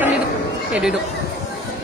silakan duduk. Ya duduk.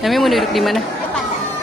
Nami mau duduk di mana?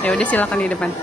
Ya udah silakan di depan.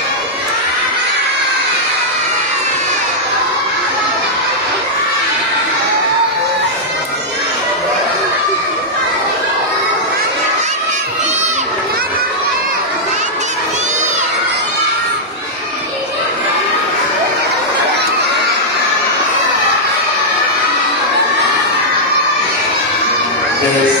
Yes.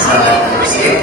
Salah bersih,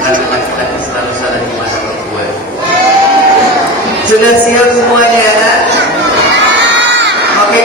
karena laki-laki selalu salah di mata perempuan. Sudah siap semuanya ya? Oke.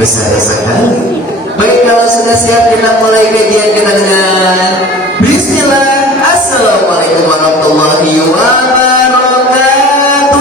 Besar sekali. Baik, kalau sudah siap kita mulai kajian kita dengan Bismillah. Assalamualaikum warahmatullahi wabarakatuh.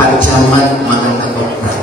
Pak Camat makan ketoprak.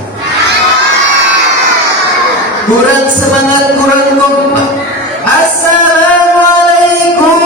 Kurang semangat, kurang kompak. Assalamualaikum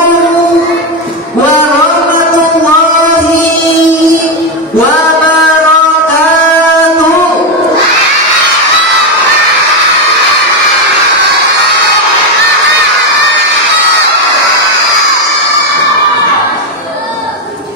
warahmatullahi wabarakatuh.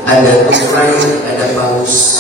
Ada tupai, ada paus.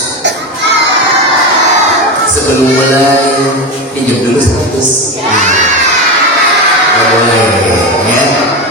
Sebelum mulai, pinjam dulu 100. Gak boleh ya,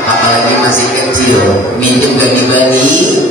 apalagi masih kecil, minjem gak dibagi.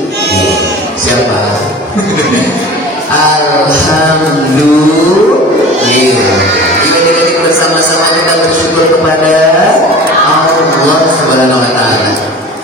Siapa? Alhamdulillah. Jadi bersama-sama kita bersyukur kepada Allah Subhanahu wa Ta'ala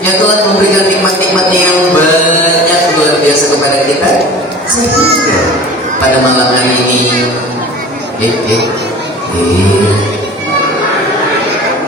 yang telah memberikan nikmat-nikmat yang banyak luar biasa kepada kita, sehingga pada malam hari ini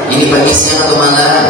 ini pagi, siang atau malam?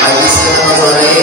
Pagi, siang atau sore?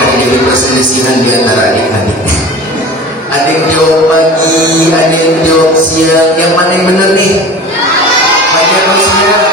Terjadi perselisihan di antara adik-adik. Ada yang jawab pagi, ada yang jawab siang. Yang mana yang benar nih? Pagi atau siang?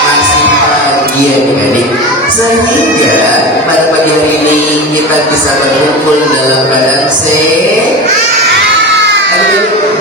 Masih pagi adik-adik. Sehingga pada pagi hari ini kita bisa berkumpul dalam keadaan sehat.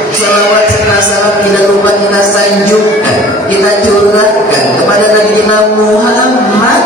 Salawat serta salam tidak lupa kita sanjungkan, kita curahkan kepada Nabi kita Muhammad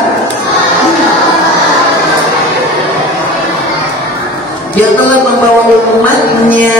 yang telah membawa umatnya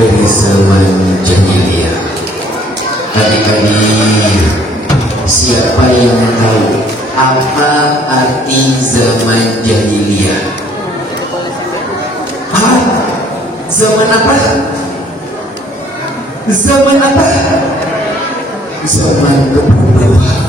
dari zaman jahiliyah. Adik-adik, siapa yang tahu apa arti zaman jahiliyah? Zaman apa? Zaman apa? Zaman kebodohan.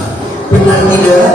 Benar tidak?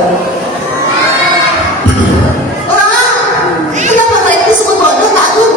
Kenapa mereka disebut bodoh, Pak Gun?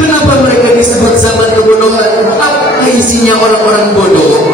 Kenapa mereka disebut zaman kebodohan? Apa isinya orang-orang bodoh?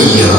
Iya.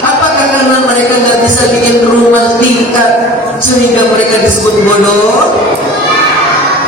Apakah karena mereka nggak bisa bikin rumah tingkat sehingga mereka disebut bodoh?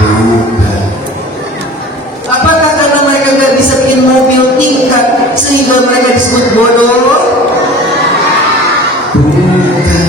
Bukan. Apakah karena mereka nggak bisa bikin mobil tingkat sehingga mereka disebut bodoh? Bukan.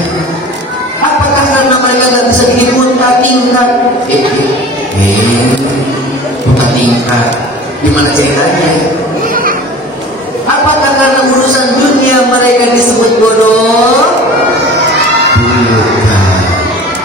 tingkat. Bukan tingkat. Gimana ceritanya? Apakah karena urusan dunia mereka disebut bodoh? Bukan.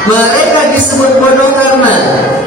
Mereka disebut bodoh karena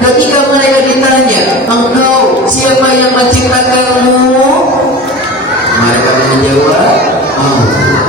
ketika mereka ditanya, engkau siapa yang menciptakanmu? Mereka menjawab, Allah.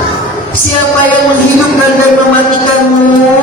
Siapa yang menghidupkan dan mematikanmu?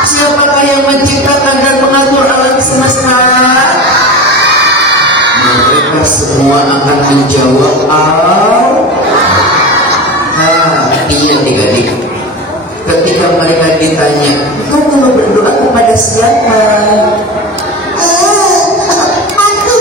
Siapakah yang menciptakan dan mengatur alam semesta? Mereka semua akan menjawab iya adik-adik. Ketika mereka ditanya, kau mau berdoa kepada siapa? Aku.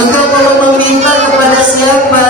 Engkau kalau meminta kepada siapa?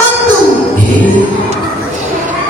Aku.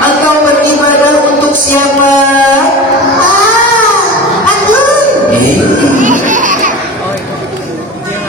Engkau beribadah untuk siapa? Aku.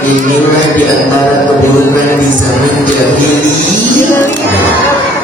Inilah di antara keburukan di zaman jahiliyah.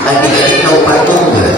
Adik-adik tahu patung nggak?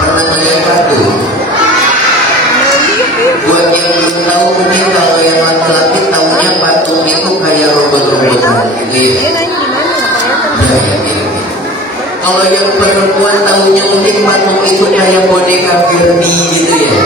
Pernah melihat patung? Buat yang belum tahu mungkin kalau yang laki-laki tahunya patung itu kayak robot-robot gitu ya. Kalau yang perempuan tahunya mungkin patung itu kayak boneka Barbie gitu ya.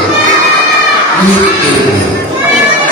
Mirip-mirip.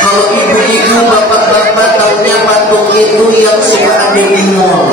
Kalau ibu-ibu, bapak-bapak tahunya patung itu yang suka ada di mall.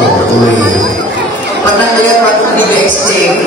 Pernah lihat patung di backstage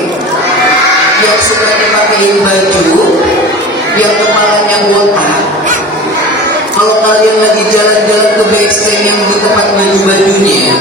yang suka dipakein baju yang kepalanya botak? Kalau kalian lagi jalan-jalan ke backstage yang di tempat baju-bajunya,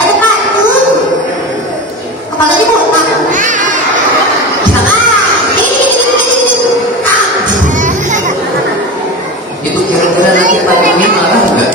Ada patung. Kepalanya botak. itu kira-kira nanti patungnya marah enggak?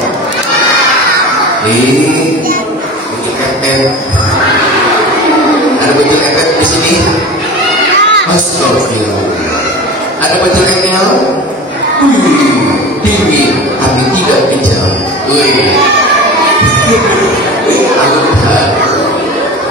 Baju kepet. Ada baju kepet di sini. Astagfirullah. Ada baju kepet? Dingin, tapi tidak kejam.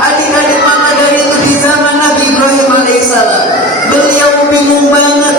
Adik-adik maka dari itu di zaman Nabi Ibrahim alaihissalam, beliau bingung banget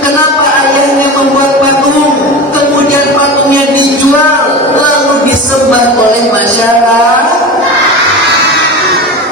kenapa ayahnya membuat patung, kemudian patungnya dijual lalu disembah oleh masyarakat.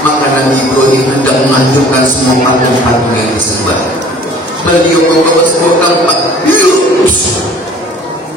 Maka Nabi Ibrahim hendak menghancurkan semua patung-patung yang disembah. Beliau membawa sebuah kampak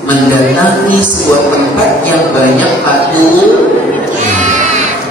mendatangi sebuah tempat yang banyak patung.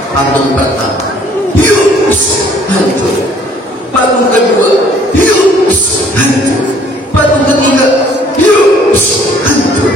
Patung pertama hancur, patung kedua hancur, patung ketiga hancur.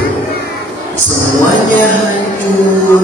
Semuanya hancur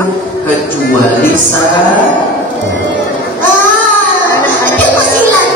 kecuali satu. Dia silat.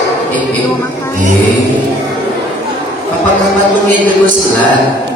Apakah patungnya jago silat?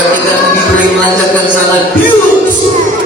Ketika Nabi Ibrahim melancarkan salat,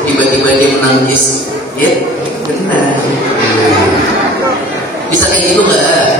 tiba-tiba dia menangis. Ya, benar. Bisa kayak gitu nggak?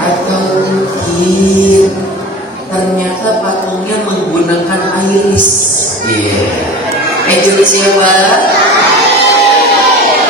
Atau mungkin ternyata patungnya menggunakan iris. Angel siapa?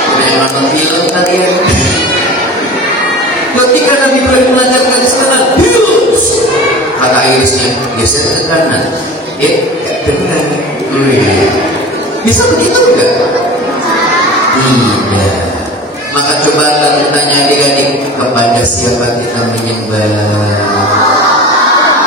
Udah nonton film kalian? Ketika Nabi Ibrahim melancarkan salat, kata irisnya geser ke kanan. Benar. Bisa begitu enggak? Tidak. Maka coba kita tanya adik-adik, kepada siapa kita menyembah?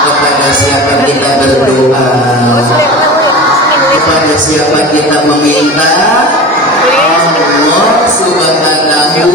Kepada siapa kita berdoa? Kepada siapa kita meminta? Allah Subhanahu wa ta'ala.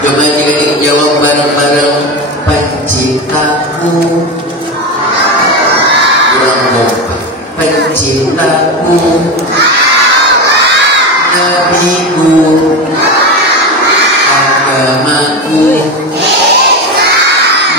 Coba adik-adik jawab bareng-bareng, penciptaku. Kurang kompak. Penciptaku, nabiku, agamaku,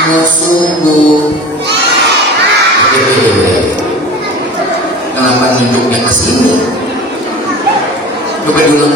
musuhku. Kenapa nunjuknya ke sini? Coba diulang.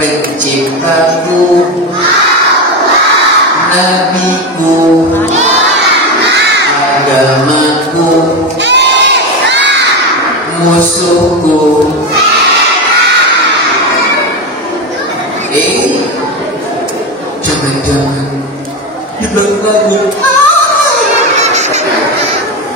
Penciptaku, nabiku, agamaku, musuhku. Jangan-jangan di belakangnya.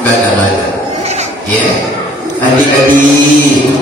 Gak ada. Ya, adik-adik,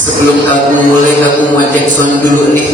sebelum kamu mulai, kamu ngajak sound dulu nih.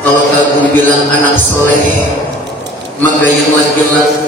Kalau kamu bilang anak soleh, maka yang laki-laki,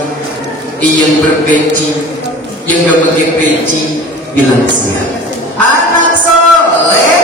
yang berpeci, yang gak pakai peci, bilang siap. Anak soleh.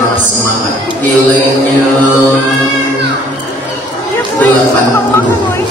Wah, semangat. Nilainya 80.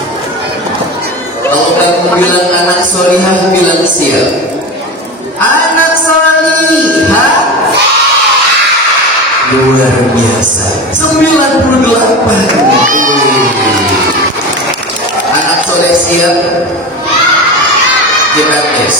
Kalau kamu bilang anak solihah, bilang siap. Anak solihah. Luar biasa. 98. Anak soleh siap. Kita tes.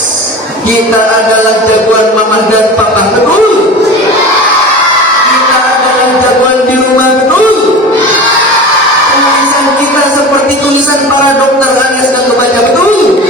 Kita adalah jagoan mama dan papa, betul? Kita adalah jagoan di rumah, betul? Tulisan kita seperti tulisan para dokter alias dan kebaca, betul?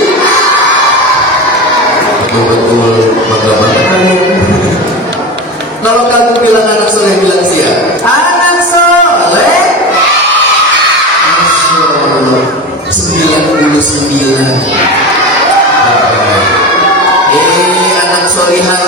Betul-betul bangga banget. Kalau kamu bilang anak soleh, bilang siap. Anak soleh. Masya Allah, 99. Anak solihah,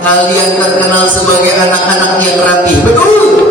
kalian terkenal sebagai anak-anak yang rapi, betul?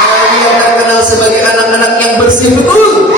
Kalian terkenal sebagai anak-anak yang bersih, betul?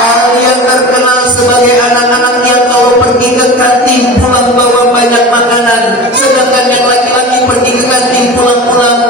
Kalian terkenal sebagai anak-anak yang kalau pergi ke kantin pulang bawa banyak makanan, sedangkan yang laki-laki pergi ke kantin pulang-pulang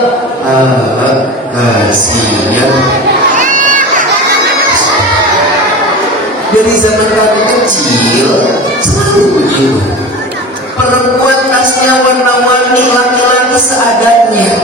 kasihan. Dari zaman kamu kecil selalu begitu. Perempuan tasnya warna-warni, laki-laki seadanya.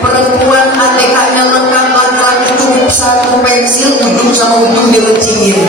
Perempuan ATK-nya lengkap, laki-laki cukup satu pensil, ujung sama ujung dilecikin.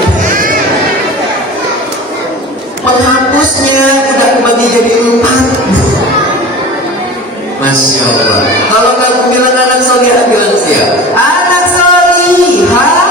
Penghapusnya udah dibagi jadi 4. Masya Allah. Kalau kamu bilang anak solihah, bilang siap. Anak solihah.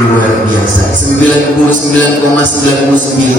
Luar biasa. 99,99.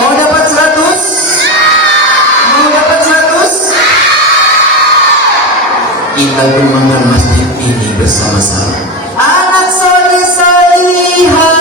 Mau dapat 100? Mau dapat 100? Kita kembangkan masjid ini bersama-sama. Anak solihah.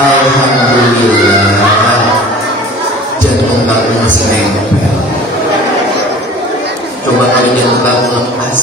Alhamdulillah, jantung kamu masih nempel. Coba kali jantung kamu lepas.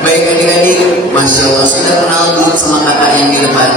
Baik adik-adik, Masya Allah, sudah kenal dulu sama kakak yang di depan.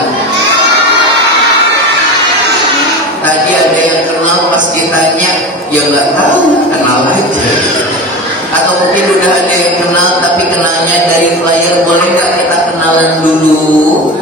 Tadi ada yang kenal, pas ditanya, ya nggak tahu, kenal aja. Atau mungkin udah ada yang kenal, tapi kenalnya dari flyer, boleh nggak kita kenalan dulu?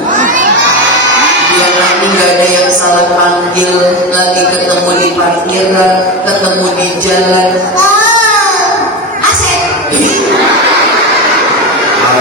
Biar nanti nggak ada yang salah panggil, lagi ketemu di parkiran, ketemu di jalan.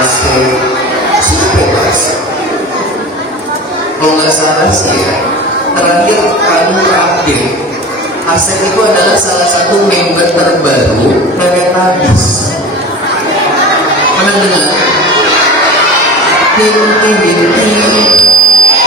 Asep, siapa itu Asep? Kalau nggak salah sih ya, terakhir kamu terakhir. Asep itu adalah salah satu member terbaru Teletubbies. Pernah dengar?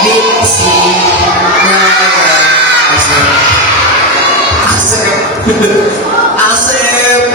Dipsi,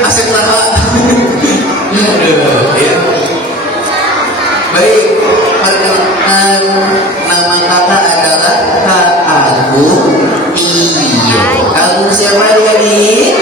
Asep Lara. Ya. Baik, perkenalkan, nama kakak adalah Kak Agung Tio. Agung siapa dia nih?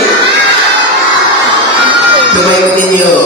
Coba ikutin yo.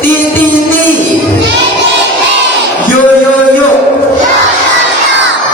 Ti. Yo.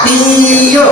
Tio.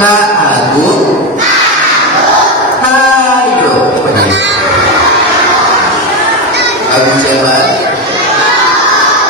Kak Agung. Ayo. Agung siapa?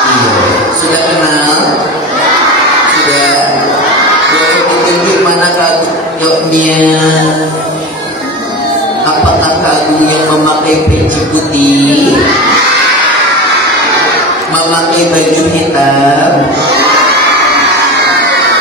Iya. Sudah kenal? Sudah. Boleh ditunjuk mana Kak Agungnya? Apakah Kak Agung yang memakai peci putih? Memakai baju hitam?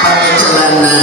Pakai celana?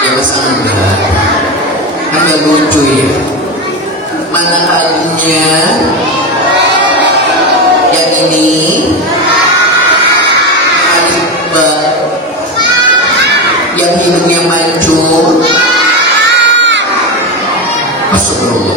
Ya masa enggak? Agak lucu ya. Mana kalinya? Yang ini Alibak, yang hidungnya mancung. Astagfirullah.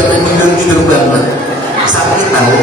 Jangan jujur-jujur banget. Sakit tahu.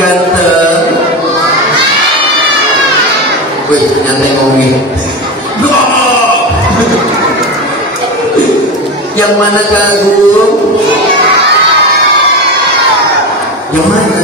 Ganteng. Wih, nyantai ngomongin. Yang mana kagum? Yang mana?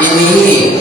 Ini.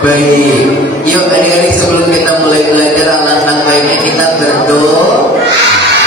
Baik. Yuk adik-adik, sebelum kita mulai belajar, alangkah baiknya kita berdoa.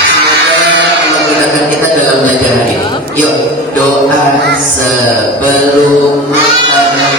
Semoga Allah mudahkan kita dalam belajar hari ini. Yuk, doa sebelum makan.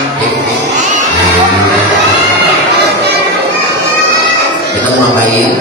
Kita mau ngapain?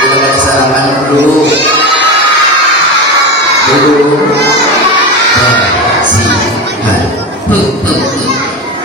Kita mau sarapan dulu.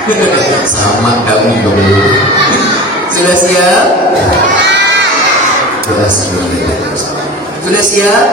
Bersihan. Sama kami dong. Sudah siap? Sudah siap?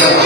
Yuk.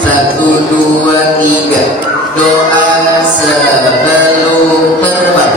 1, 2, 3. Doa sebelum terbang.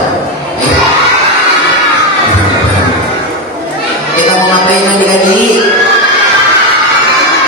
Kita mau ngapain adik-adik?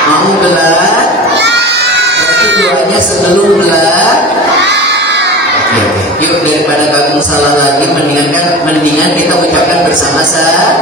Mau belat? Berarti doanya sebelum belat. Yuk, daripada kagum salah lagi, mendingan kita ucapkan bersama-sama.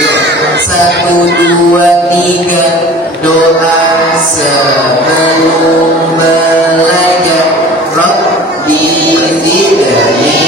Yuk, 1, 2, 3. Doa sebelum belajar. Rabbi zidni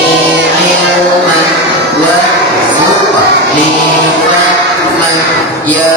ilman warzuqni fahman. Ya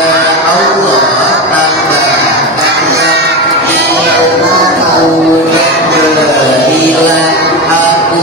Allah, tambahkanlah ilmuku dan berilah aku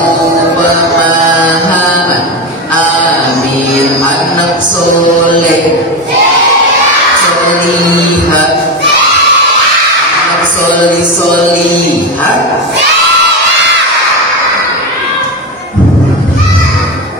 pemahaman. Amin. Anak soleh, solihah, anak solihah.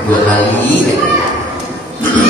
2 kali.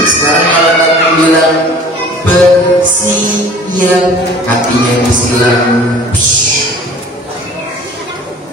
Sekarang kalau kamu bilang bersiap, kakinya disilang,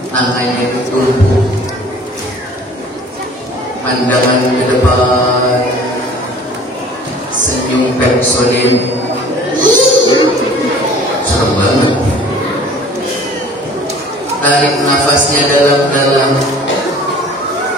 tangannya ditumpuk, pandangan ke depan, senyum Pepsodent. Serem banget. Tarik nafasnya dalam-dalam,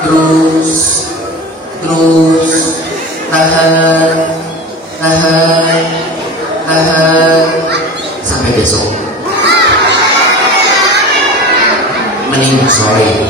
terus tahan sampai besok. Mending sore.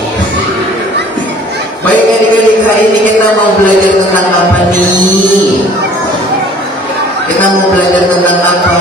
Baik adik-adik, hari ini kita mau belajar tentang apa nih? Kita mau belajar tentang apa?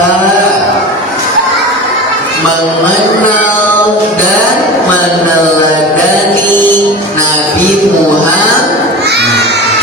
Mengenal dan meneladani Nabi Muhammad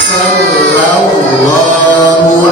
Sallallahu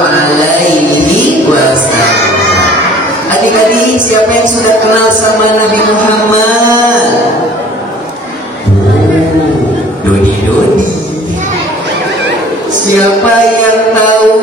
Alaihi Wasallam. Adik-adik, siapa yang sudah kenal sama Nabi Muhammad? Dodi. Siapa yang tahu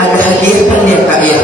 ada hadiah kan ya Kak ya?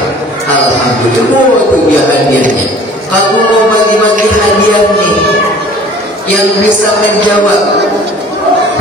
Alhamdulillah, tuh dia hadiahnya. Kamu mau bagi-bagi hadiah nih, yang bisa menjawab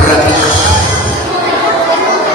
berapa?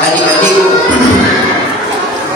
Adik-adik,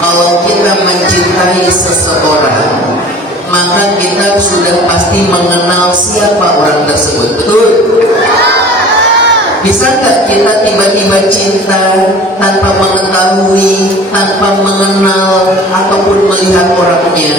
kalau kita mencintai seseorang, maka kita sudah pasti mengenal siapa orang tersebut, betul? Bisa nggak kita tiba-tiba cinta tanpa mengetahui, tanpa mengenal ataupun melihat orangnya?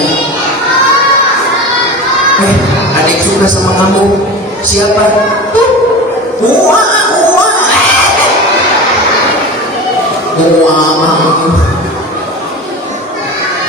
Adik suka sama kamu, siapa?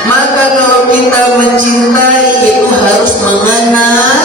Maka kalau kita mencintai itu harus mengenal.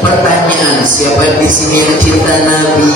Pertanyaan, siapa di sini yang cinta Nabi?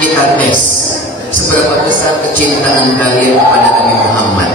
Kita tes seberapa besar kecintaan kalian kepada Nabi Muhammad.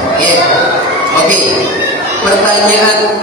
Oke. Pertanyaan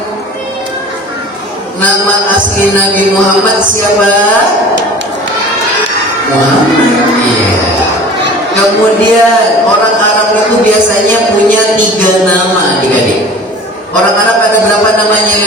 Nama asli Nabi Muhammad siapa? Muhammad. Iya. Kemudian orang Arab itu biasanya punya 3 nama, adik-adik. Orang Arab ada berapa namanya?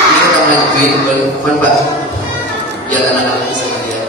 Ini kita ngajuin, bukan Pak? Biar anak-anak bisa lihat.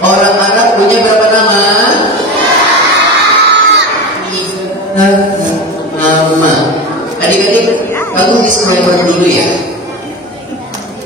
Orang Arab punya berapa nama? 3 nama. Adik-adik, kamu disclaimer dulu ya.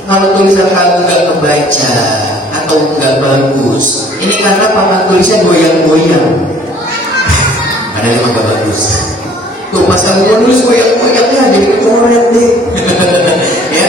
Kalau tulisan kamu nggak kebaca atau nggak bagus, ini karena papan tulisnya goyang-goyang. Padahal emang nggak bagus. Tuh pas kamu nulis goyang-goyangnya jadi coret deh. Ya,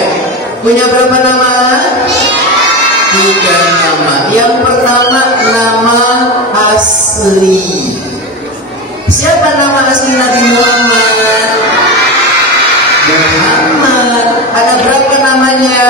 punya berapa nama? 3 nama. Yang pertama nama asli. Siapa nama asli Nabi Muhammad? Muhammad. Ada berapa namanya?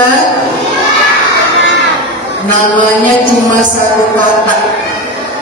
Namanya cuma 1 kata.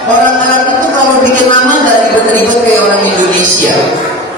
Orang Arab itu kalau bikin nama nggak ribet-ribet kayak orang Indonesia.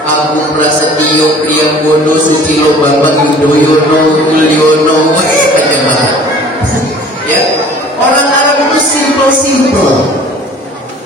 Agung Prasetyo, Priambodo, Susilo, Bambang Yudhoyono, Mulyono, macam banget. Ya, orang Arab itu simple.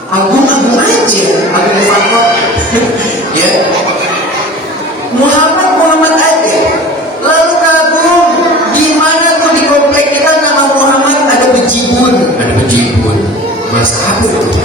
Agung aja, Agung Fakot. Ya, Muhammad aja. Lalu kagum, gimana tuh di komplek kita nama Muhammad ada bejibun. Masa apa itu?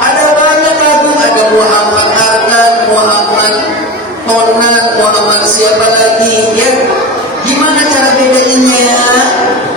Ada banyak kagum, ada Muhammad Arkan, Muhammad Tonan, Muhammad siapa lagi ya? Gimana cara bedanya?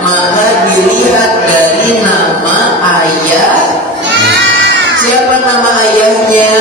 Maka dilihat dari nama ayah. Siapa nama ayahnya?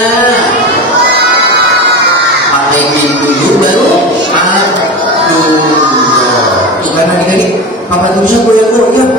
Pakai dulu baru Abdullah. Bukan adik-adik, papa tulisnya goyang-goyang.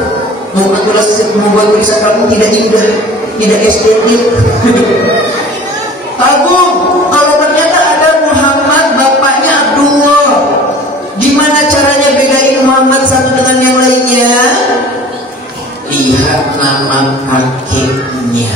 Membuat tulisan kamu tidak indah, tidak estetik. Kagum, kalau ternyata ada Muhammad, bapaknya Abdullah. Gimana caranya bedain Muhammad satu dengan yang lainnya? Lihat nama kakeknya.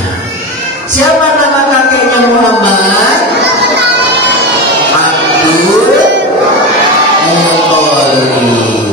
Siapa nama kakeknya Muhammad? Abdul Muthalib.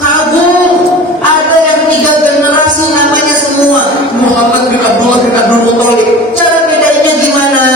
Kagum, ada yang 3 generasi namanya semua Muhammad bin Abdullah bin Abdul Muthalib. Cara bedanya gimana?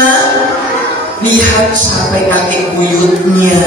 Lihat sampai kakek buyutnya.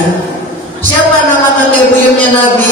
Siapa nama kakek buyutnya Nabi?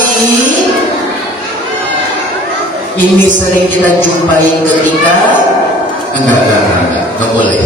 Ini sering kita jumpai ketika enggak boleh.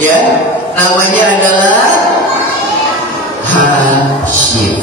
Ya, namanya adalah Hashim.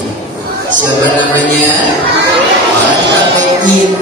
Siapa namanya? Kakek.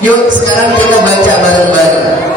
Yuk sekarang kita baca bareng-bareng.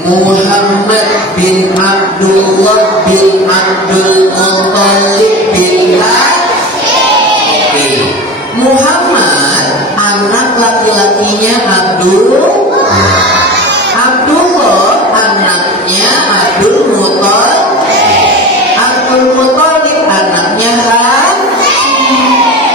Muhammad bin Abdullah bin Abdul Muthalib bin Hashim. Muhammad anak laki-lakinya Abdullah anaknya Abdul Muthalib anaknya Hashim.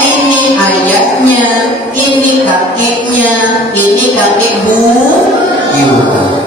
Ini ayahnya, ini kakeknya, ini kakek buyut.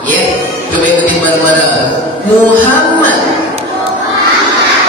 Ya, coba ikutin bareng-bareng. Muhammad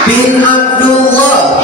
bin Abdullah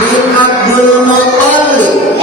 bin Abdul Muthalib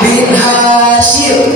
bin Hashim.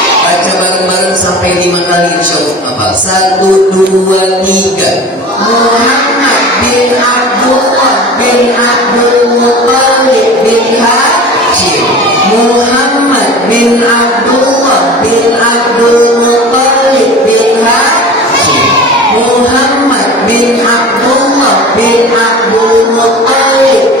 Baca bareng-bareng sampai 5 kali insyaallah. Apa? 1, 2, 3. Muhammad bin Abdullah bin Abdul Muthalib bin Hashim. Muhammad bin Abdullah bin Abdul Muthalib bin Hashim. Muhammad bin Abdullah bin Abdul Muthalib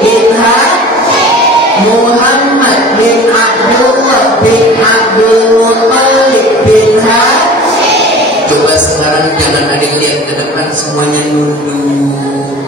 bin Hashim. Muhammad bin Abdullah bin Abdul Muthalib bin Hashim. Coba sekarang jangan ada yang lihat ke depan, semuanya nunduk.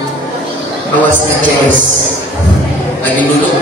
Awas ngeces. Lagi nunduk.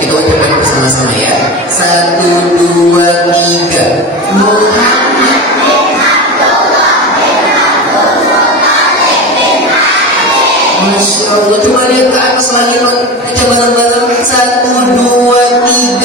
Kita ucapkan bersama-sama ya. 1, 2, 3. Muhammad bin Abdullah bin Abdul Muthalib bin Hashim. Masya Allah, coba lihat ke atas lagi, baca bareng-bareng. 1, 2, 3.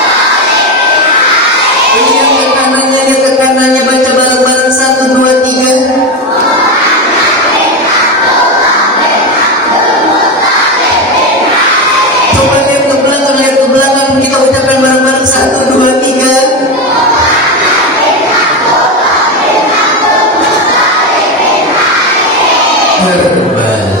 berbalik.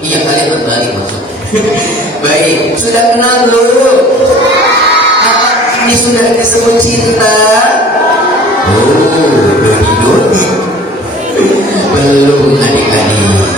Iya, kalian berbalik maksudnya. Baik, sudah kenal belum? Apa ini sudah disebut cinta? Oh, doni. Belum adik-adik.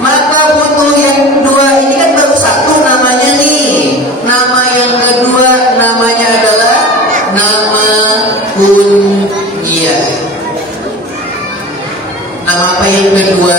Maka butuh yang kedua. Ini kan baru satu namanya nih. Nama yang kedua namanya adalah nama kunyah. Nama apa yang kedua?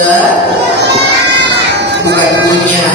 Bukan kunyah.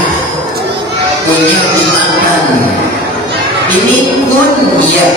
Kunyah dimakan. Ini kunyah.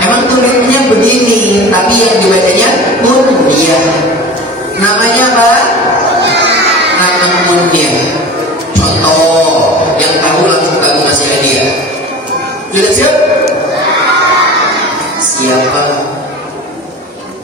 Emang tulisannya begini, tapi yang dibacanya kunyah. Namanya apa? Nama kunyah. Contoh, yang tahu langsung kamu kasih hadiah. Sudah siap? Siapa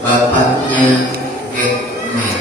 bapaknya Batman?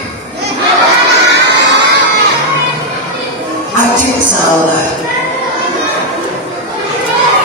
Acik salah.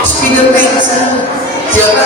Spiderman salah. Siapa?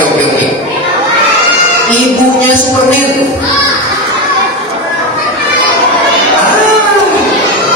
Oke. Ibunya Superman.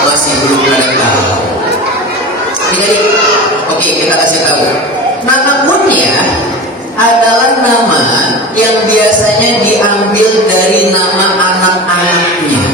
Masih belum ada tahu. Jadi, oke, kita kasih tahu. Nama kunyah adalah nama yang biasanya diambil dari nama anak-anaknya.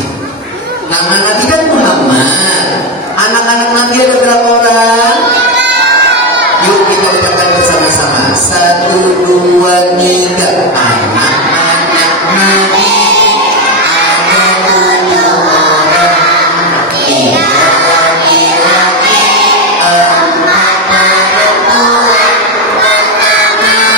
Nama Nabi kan Muhammad. Anak-anak Nabi ada berapa orang? Yuk kita ucapkan bersama-sama. 1, 2, 3. Anak-anak Nabi ada 7 orang. 3 laki-laki, 4 perempuan.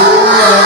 Dua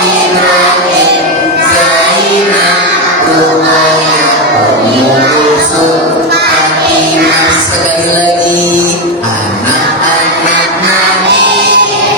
Ibrahim, Zainab, Ruqayyah, Ummu Kulsum, Fatimah. Sekali lagi. Anak-anak Nabi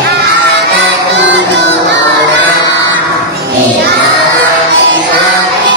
ada 7 orang. 3 laki-laki,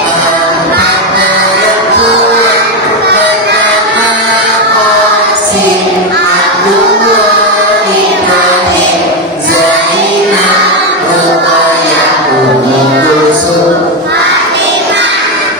4 perempuan. Pertama Qasim, Abdullah, Ibrahim, Zainab, Ruqayyah, Ummu Kulsum, Fatimah.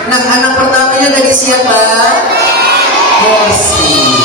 Nah, anak pertamanya dari siapa? Qasim.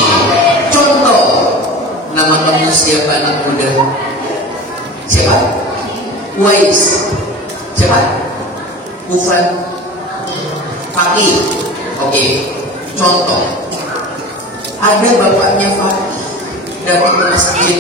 Contoh, nama kamu siapa anak muda? Siapa? Wais. Siapa? Ufan. Fakih. Oke. Contoh, ada bapaknya Fakih datang ke masjid.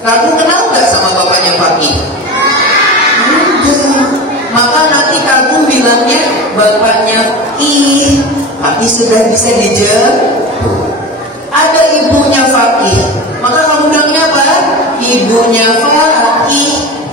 Kamu kenal nggak sama bapaknya Fakih? Maka nanti kamu bilangnya bapaknya Fakih sudah bisa dijemput. Ada ibunya Fakih, maka kamu bilangnya apa? Ibunya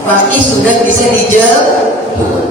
Fakih sudah bisa dijemput.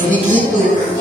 Jadi gitu.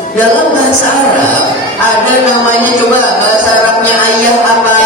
Dalam bahasa Arab ada namanya, coba bahasa Arabnya ayah apa?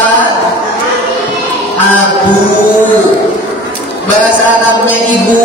Abu. Bahasa Arabnya ibu?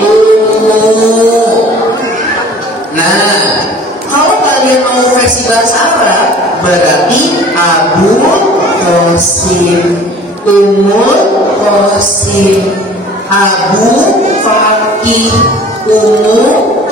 Ummu. Nah, kalau kalian mau versi bahasa Arab, berarti Abu Qasim, Ummu Qasim, Abu Fakih, Ummu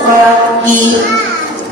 Fakih.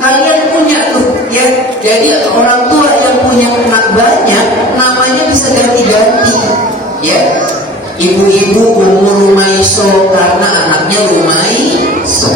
Kalian punya tuh ya. Jadi orang tua yang punya anak banyak, namanya bisa ganti-ganti ya. Ibu-ibu Ummu Rumaiso karena anaknya Rumaiso.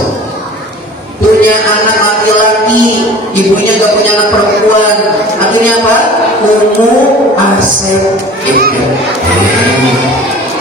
Punya anak laki-laki, ibunya gak punya anak perempuan, akhirnya apa? Ummu Asep.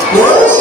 Boleh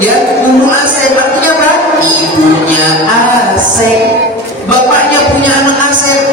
ya, Ummu Asep artinya apa? Ibunya Asep. Bapaknya punya anak Asep,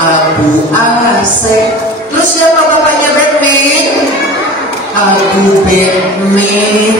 Abu Asep. Terus siapa bapaknya Batman? Abu Batman.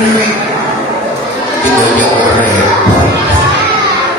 Itu aja repot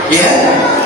ya.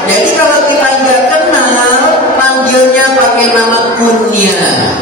Jadi kalau kita nggak kenal, panggilnya pakai nama kunyah.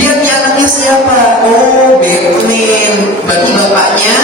Lihatnya anaknya siapa? Oh, Batman. Berarti bapaknya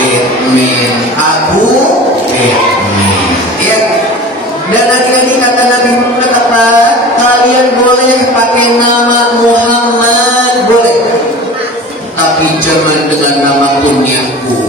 Batman, Abu Batman. Ya. Dan adik-adik kata Nabi Muhammad apa? Kalian boleh pakai nama Muhammad, boleh. Tapi jangan dengan nama kunyahku.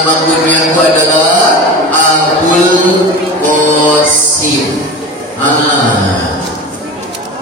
nama kunyaku adalah Abul Qasim.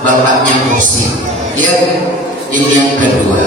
Bapaknya Qasim. Ya, ini yang kedua.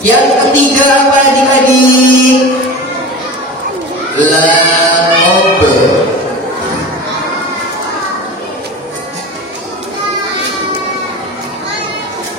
Yang ketiga apa adik-adik? Laqab.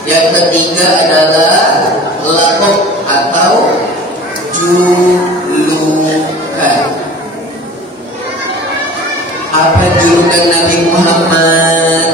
Yang ketiga adalah laqab atau julukan. Apa julukan Nabi Muhammad?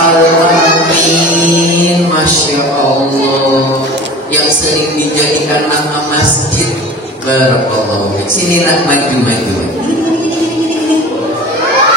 Al-Amin, Masya Allah, yang sering dijadikan nama masjid. Barakallahu. Sini nak maju-maju.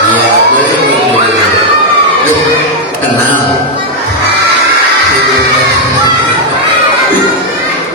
Ya, boleh. Kenal.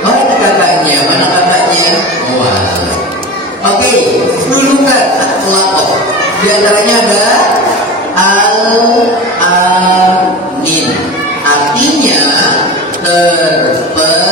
Oh, ada kakaknya. Mana kakaknya? Wah. Oke, julukan atau laqab. Di antaranya ada Al-Amin, artinya terpercaya.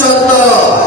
Contoh,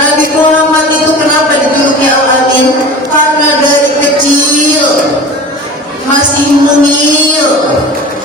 Nabi Muhammad itu kenapa dijuluki Al-Amin? Karena dari kecil masih mungil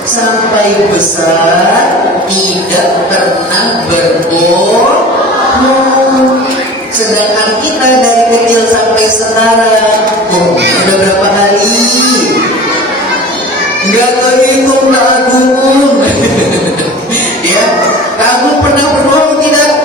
sampai besar tidak pernah berbohong. Sedangkan kita dari kecil sampai sekarang, sudah berapa kali? Enggak kehitung, tak agung. Ya, kamu pernah berbohong tidak?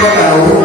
Kok tahu?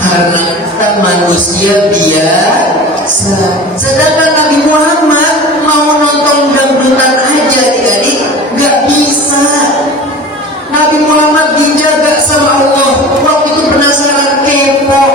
Karena kita manusia biasa. Sedangkan Nabi Muhammad mau nonton dangdutan aja adik-adik, nggak bisa. Nabi Muhammad dijaga sama Allah. Waktu itu penasaran, kepo,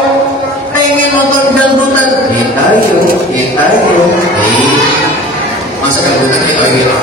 pengen nonton dangdutan. Ayo. Masa dangdutan ayo.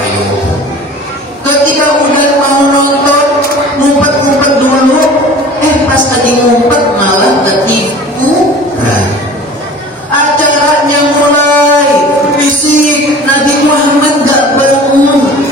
Ketika udah mau nonton, ngumpet dulu. Pas tadi ngumpet malah ketiduran. Acaranya mulai, fisik Nabi Muhammad gak bangun.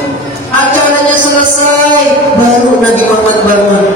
Acaranya selesai, baru Nabi Muhammad bangun.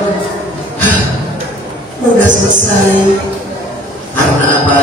Udah selesai. Karena apa?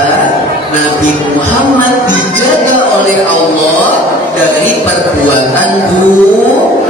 Nabi Muhammad dijaga oleh Allah dari perbuatan buruk.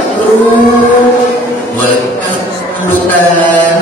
Boleh dangdutan?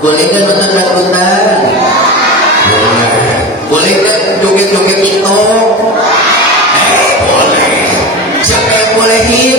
Boleh kan nonton dangdutan? Boleh kan joget-joget itu? Boleh. Siapa yang bolehin?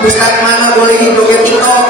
Ustaz mana bolehin joget TikTok?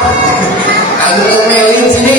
Kamu ngomelin sini.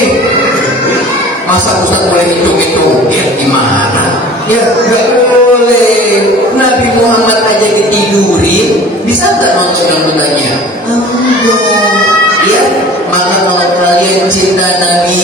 Masa Ustaz bolehin joget ya gimana? Ya gak boleh. Nabi Muhammad aja ditidurin, bisa gak nonton dangdutannya? Enggak. Ya, maka kalau kalian cinta Nabi,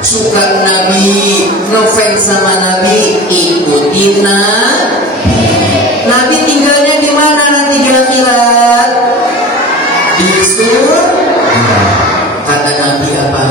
suka Nabi, ngefans sama Nabi, ikutin Nabi. Nabi tinggalnya di mana nanti di akhirat? Di surga. Kata Nabi apa?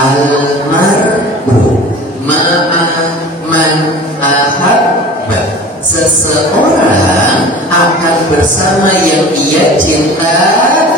Almar'u ma'a man ahabba. Seseorang akan bersama yang dia cintai.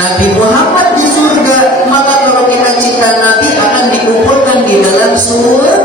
Nabi Muhammad di surga, maka kalau kita cinta Nabi akan dikumpulkan di dalam surga.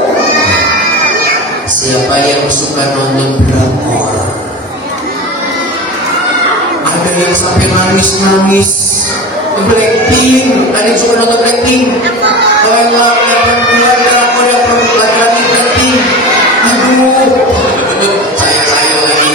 Siapa yang suka nonton drakor? Ada yang sampai nangis-nangis. Blackpink, ada yang suka nonton Blackpink. Kalau yang keluar drakor yang perempuan lagi Blackpink. Aduh, saya lagi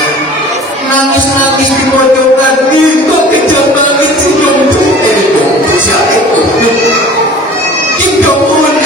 nangis-nangis di pojokan. Itu kejam banget sih Jongkok. Siapa itu? Kim Jong-un.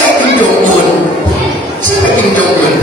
Siapa Kim Jong-un?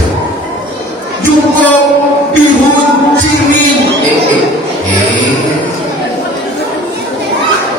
Jungkook, Bihun, Jimin.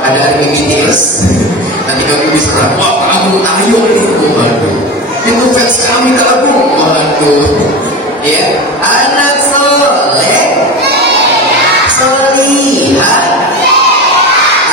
Ada BTS. Nanti kamu bisa wah kamu ayo nih. Waduh, itu fans kami kamu. Waduh. Ya, anak soleh, solihah,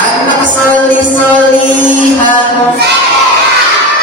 anak solihah.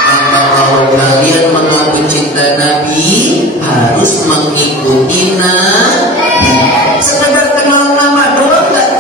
Maka kalau kalian mengaku cinta Nabi, harus mengikuti Nabi. Sekedar kenal nama doang gak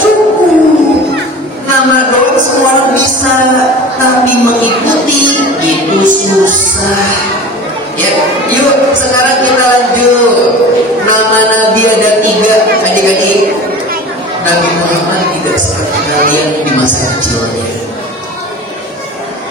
Nabi Muhammad tidak seperti kalian di masa kecilnya.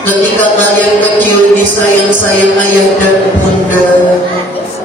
Ketika kalian kecil disayang-sayang ayah dan bunda,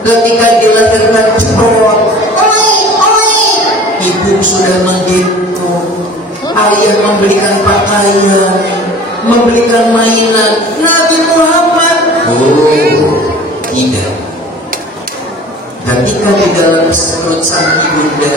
ketika dilahirkan cepat, ibu sudah menggendong, ayah membelikan pakaian, membelikan mainan. Nabi Muhammad, tidak. Ketika di dalam perut sang ibunda,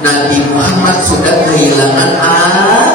Nabi Muhammad sudah kehilangan ayah.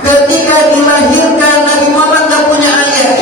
Ketika dilahirkan, Nabi Muhammad tak punya ayah.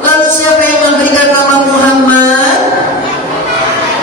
Lalu siapa yang memberikan nama Muhammad?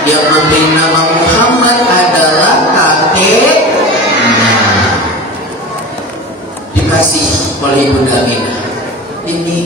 Yang memberi nama Muhammad adalah kakeknya. Dikasih oleh Ibunda Aminah. Ini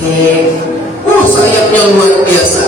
kek. Sayapnya luar biasa.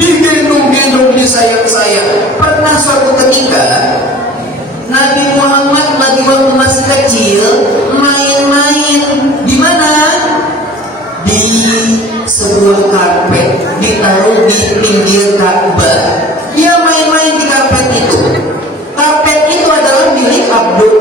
Digendong-gendong, disayang-sayang. Pernah suatu ketika Nabi Muhammad bagi waktu masih kecil main-main di mana? Di sebuah karpet ditaruh di pinggir Ka'bah. Dia main-main di karpet itu. Karpet itu adalah milik Abdul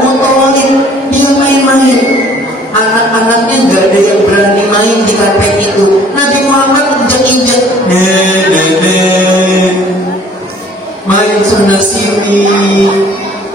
Muthalib. Dia main-main. Anak-anaknya nggak ada yang berani main di karpet itu. Nabi Muhammad injak-injak, main sana sini.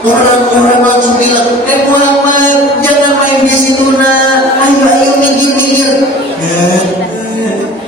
Orang-orang langsung bilang, Muhammad, jangan main di situ nak. Ayo minggir.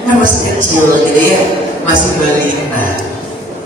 Kan masih kecil gitu ya, masih balita.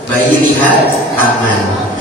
Bayi lihat tangan.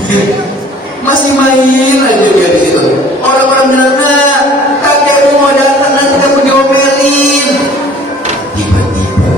Masih main aja dia di situ. Orang-orang bilang, nah, kakekmu mau datang nanti kamu diomelin. Tiba-tiba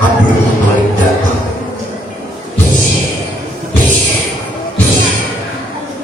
Abdul Muthalib datang.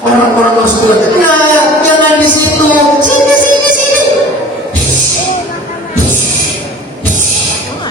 Orang-orang langsung bilang, nah, jangan di situ. Sini.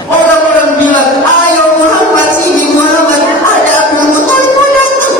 Orang-orang bilang, ayo Muhammad, sini Muhammad, ada Abdul Muthalib mau datang.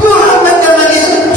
Muhammad jangan di situ.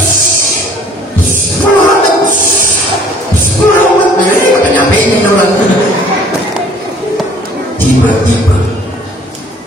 Muhammad, kata nyampein orang. Tiba-tiba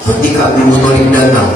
ketika Abdul Muthalib datang,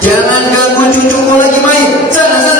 jangan ganggu cucuku lagi main. Sana,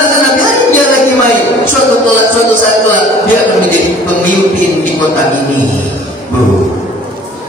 dia lagi main. Suatu saat kelak dia akan menjadi pemimpin di kota ini.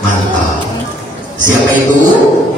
Mantap. Siapa itu?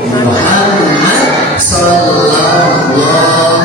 Muhammad Sallallahu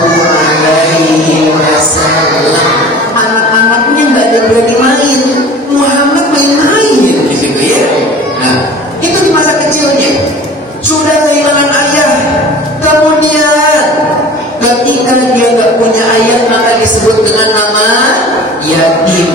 Alaihi Wasallam. Anak-anaknya nggak ada berani main. Muhammad main-main di situ ya. Nah, itu di masa kecilnya sudah kehilangan ayah. Kemudian ketika dia nggak punya ayah, maka disebut dengan nama yatim.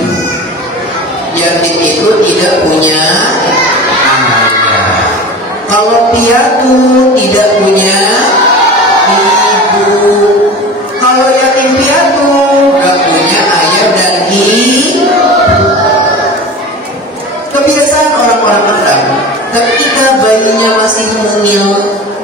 Yatim itu tidak punya ayah. Kalau piatu tidak punya ibu. Kalau yatim piatu nggak punya ayah dan ibu. Kebiasaan orang-orang Arab, ketika bayinya masih mungil,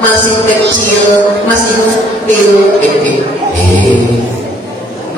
masih kecil, masih kupil,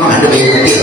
ada bayi kupil.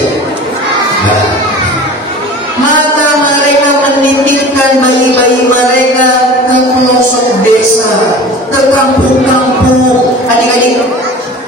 Maka mereka menitipkan bayi-bayi mereka ke pelosok desa, ke kampung-kampung. Adik-adik,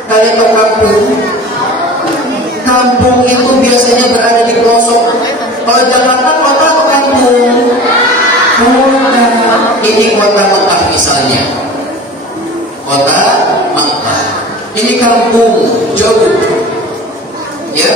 kalian tahu kampung? Kampung itu biasanya berada di pelosok. Kalau Jakarta kota atau kampung? Kota. Ini kota Mekah misalnya. Kota Mekah. Ini kampung jauh. Ya.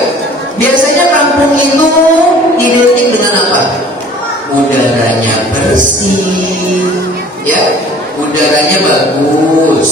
Biasanya kampung itu identik dengan apa? Udaranya bersih. Ya. Udaranya bagus.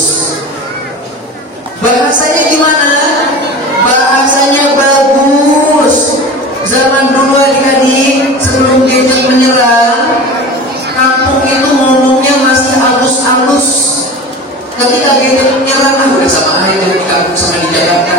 Bahasanya gimana? Bahasanya bagus. Zaman dulu adik-adik, sebelum gadget menyerang, kampung itu ngomongnya masih halus-halus. Ketika gadget menyerang, udah sama aja di kampung sama di Jakarta.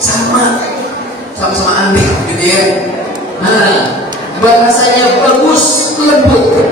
Sama-sama aneh gitu ya. Nah, bahasanya bagus, lembut.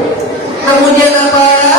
Kemudian apa ya?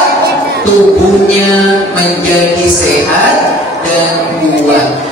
Tubuhnya menjadi sehat dan kuat.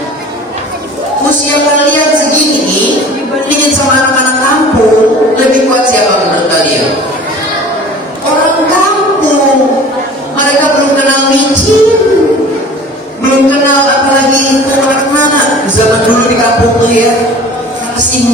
Usia kalian segini dibandingin sama anak-anak kampung, lebih kuat siapa menurut kalian?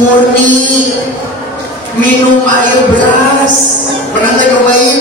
murni, minum air beras. Pernah nggak cobain?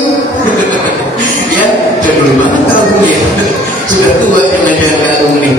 Ya, jadul banget kamu ya. Sudah tua jangan-jangan kamu nih.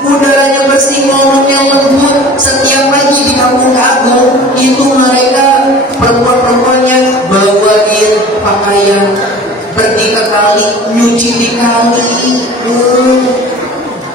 Udaranya bersih, ngomongnya lembut. Setiap pagi di kampung Agung itu mereka perempuan-perempuannya bawain pakaian, pergi ke kali, nyuci di kali.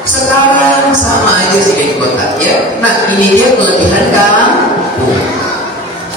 Sekarang sama aja sih kayak di kota ya. Nah ini dia kelebihan kampung.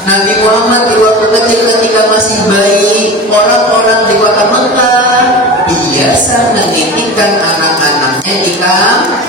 Nabi Muhammad di waktu kecil ketika masih bayi, orang-orang di kota Mekah biasa menitipkan anak-anaknya di kampung.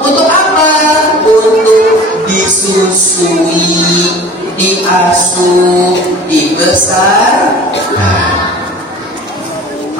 Untuk apa? Untuk disusui, diasuh, dibesarkan.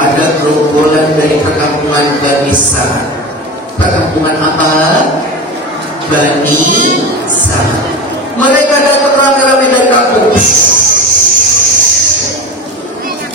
Ada gerombolan dari perkampungan Bani Sa'ad. Perkampungan apa? Bani Sa'ad. Mereka datang rame-rame dari kampung.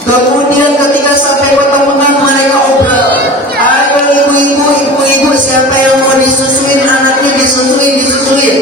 Kemudian ketika sampai kota Mekah mereka obrol. Ayo ibu-ibu, siapa yang mau disusuin anaknya disusuin.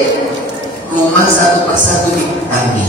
Rumah satu persatu ditagi.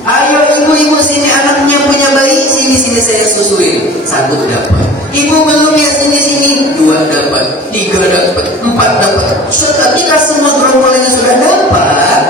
Ayo ibu-ibu sini anaknya punya bayi, sini saya susuin. 1 dapat. Ibu belum ya sini 2 dapat, 3 dapat, 4 dapat. Ketika semua gerombolannya sudah dapat,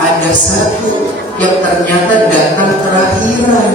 ada satu yang ternyata datang terakhiran.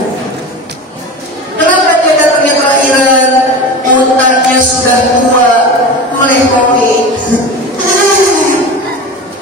Kenapa dia datangnya terakhiran? Otaknya sudah tua, melekoki.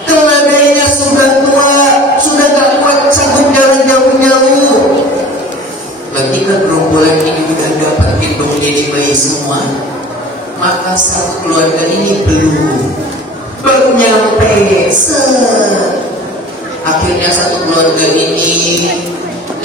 Telaganya sudah tua, sudah gak kuat sanggup jalan jauh-jauh. Ketika gerombolan ini sudah dapat gendong jadi bayi semua, maka satu keluarga ini baru nyampe. Akhirnya satu keluarga ini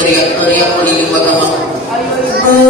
teriak-teriak keliling kota Mekah. Ayo ibu,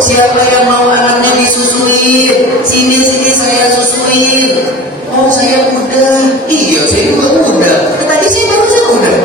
siapa yang mau anaknya disusuin? Sini saya susuin. Oh saya udah. Iya saya juga udah. Tadi saya barusan udah.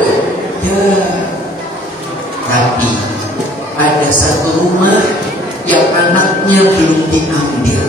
Ya. Tapi ada satu rumah yang anaknya belum diambil.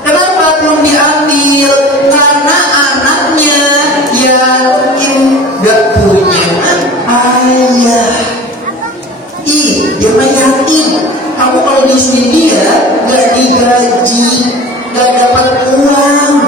Kenapa belum diambil? Karena anaknya yatim, gak punya ayah. Dia mah yatim. Kamu kalau nyusuin dia gak digaji, gak dapat uang.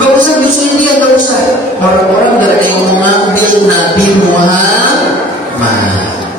Gak usah nyusuin dia, gak usah. Orang-orang gak ada yang mau ngambil Nabi Muhammad.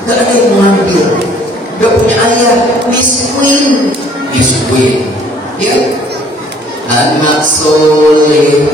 Gak ada yang mau ngambil. Gak punya ayah, miskin. Ya. Anak soleh,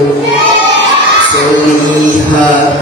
solihah,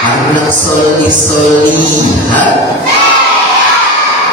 anak solihah.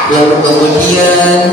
Lalu kemudian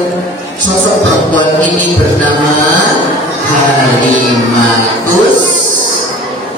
sosok perempuan ini bernama Halimatus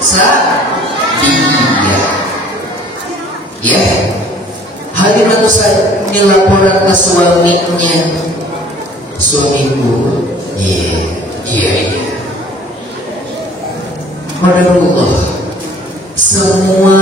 Sa'diyah. Ya, Halimatus Sa'diyah ini laporan ke suaminya. Suamiku, iya. Qadarullah, semua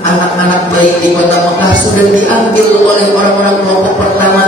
anak-anak baik di kota Mekah sudah diambil oleh orang-orang kelompok pertama.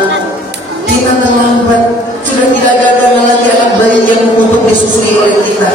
Kita terlambat, sudah tidak ada lagi anak bayi yang untuk disusui oleh kita.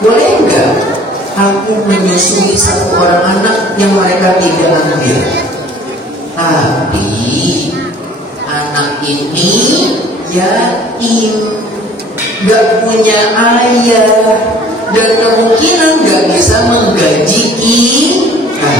Boleh enggak aku menyusui satu orang anak yang mereka tidak ambil? Tapi anak ini yatim, gak punya ayah, dan kemungkinan gak bisa menggaji kita,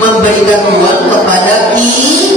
memberikan uang kepada kita.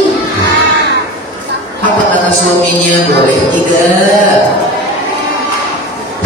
Apa kata suaminya? Boleh tidak?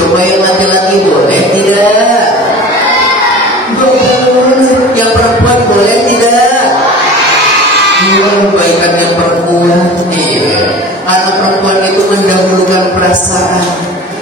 Coba yang laki-laki boleh tidak? Boleh. Yang perempuan boleh tidak? Kebaikan yang perempuan. Iya. Anak perempuan itu mendahulukan perasaan,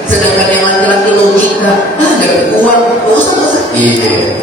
sedangkan yang laki-laki logika. Dapat uang, usah. Iya.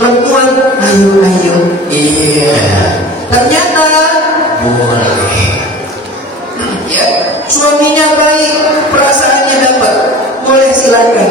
Perempuan, ayo. Iya. Ternyata boleh. Ya, suaminya baik, perasaannya dapat, boleh silakan.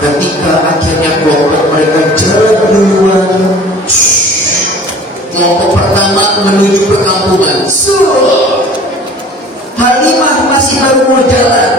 Ketika akhirnya kelompok mereka jalan duluan, kelompok pertama menuju perkampungan. Halimah masih baru mau jalan,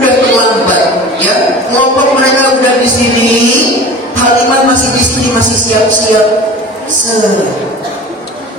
udah terlambat. Ya, kelompok mereka udah di sini. Halimah masih di sini, masih siap-siap.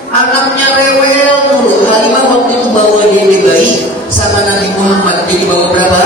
Anaknya rewel mulu. Halimah waktu itu bawa dia di bayi sama Nabi Muhammad. Jadi bawa berapa?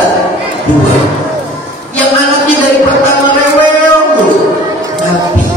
2. Yang anaknya dari pertama rewel mulu. Tapi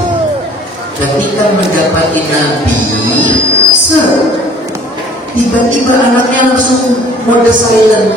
ketika mendapati Nabi, tiba-tiba anaknya langsung mode silent.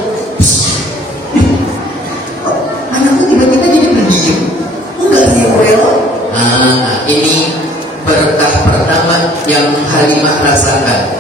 Anaknya tiba-tiba jadi pendiam, enggak rewel. Nah, ini berkah pertama yang Halimah rasakan.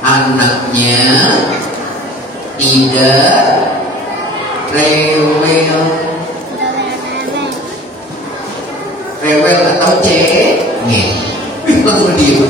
Anaknya tidak rewel. Rewel atau cengeng. Langsung diam.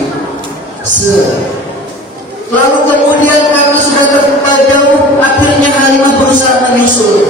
Lalu kemudian karena sudah terbuka jauh, akhirnya Halimah berusaha menyusul.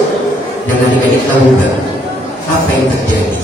Dan adik-adik tahu gak apa yang terjadi?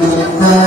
Unta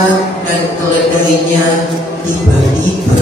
dan keledainya tiba-tiba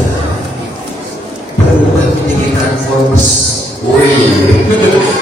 berubah menjadi Transformers. Wih,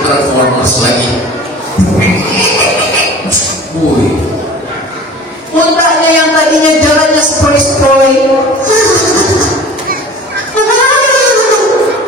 Transformers lagi. Wih, untanya yang tadinya jalannya sepoi-sepoi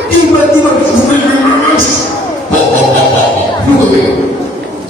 tiba-tiba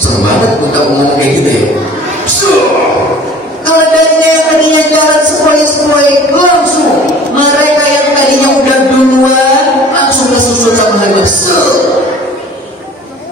seru banget unta ngomong kayak gitu ya. Keledainya yang tadinya jalan sepoi-sepoi langsung mereka yang tadinya udah duluan langsung kesusul sama Halimah.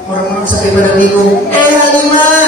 Orang-orang sampai pada bingung. Halimah,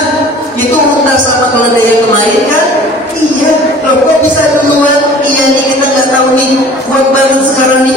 itu unta sama keledai yang kemarin kan? Iya. Loh kok bisa duluan? Iya nih kita nggak tahu nih buat bangun sekarang nih.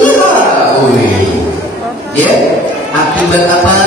Ya, akibat apa?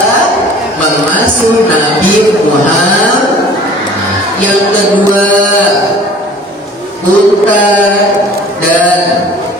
Mengasuh Nabi Muhammad. Yang kedua, unta dan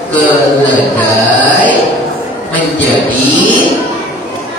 keledai menjadi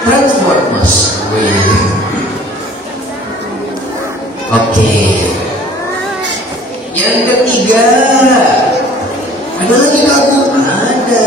Transformers. Oke. Yang ketiga, ada lagi kampung ada.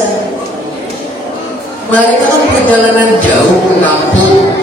Mereka kan perjalanan jauh ke kampung.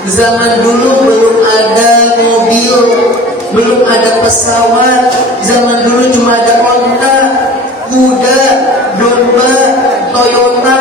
Zaman dulu belum ada mobil, belum ada pesawat. Zaman dulu cuma ada onta, kuda, domba, Toyota.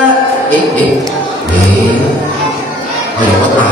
Toyota.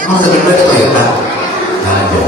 Emang tadi ada Toyota? Ada.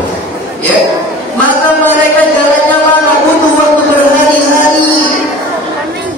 Ya, maka mereka jalannya lama, butuh waktu berhari-hari.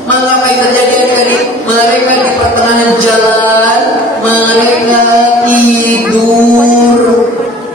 Maka apa yang terjadi adik-adik? Mereka di pertengahan jalan, mereka tidur,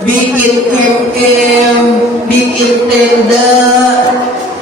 bikin camp, bikin tenda.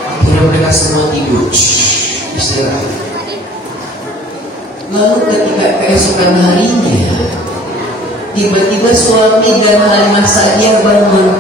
Akhirnya mereka semua tidur, istirahat. Lalu ketika keesokan harinya, tiba-tiba suami dan Halimah Sa'diyah bangun.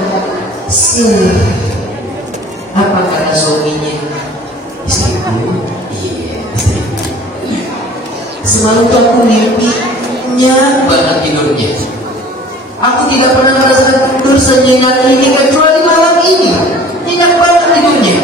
Apa kata suaminya? Istriku, semalam tuh aku mimpi nyenyak banget tidurnya. Aku tidak pernah merasakan tidur senyenyak ini kecuali malam ini. Nyenyak banget tidurnya.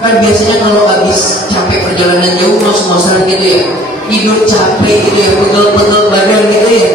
Kan biasanya kalau habis capek perjalanan jauh ngos-ngosan gitu ya, tidur capek gitu ya, pegel-pegel badan gitu ya.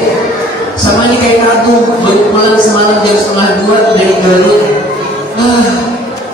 Sama ini kayak aku baru pulang semalam jam 1:30 dari Garut.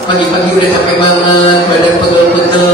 Pagi-pagi udah capek banget, badan pegel-pegel.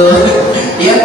Ya,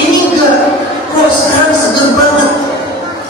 ini enggak. Kok sekarang seger banget?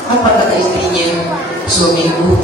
Apa kata istrinya? Suamiku,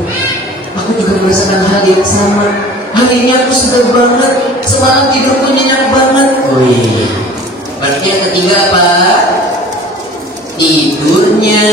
aku juga merasakan hal yang sama. Hari ini aku seger banget. Semalam tidurku nyenyak banget. Wih, berarti yang ketiga apa? Tidurnya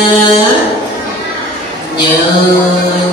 nyenyak.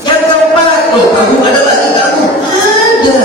Yang keempat, loh kamu ada lagi kamu? Ada,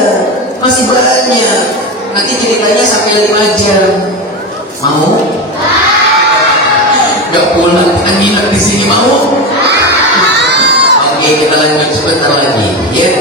masih banyak. Nanti ceritanya sampai 5 jam. Mau? Gak pulang, kita nginep di sini mau? Oke, kita lanjut sebentar lagi, ya.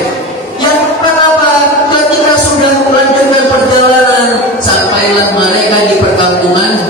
Yang pertama, ketika sudah melanjutkan perjalanan, sampailah mereka di perkampungan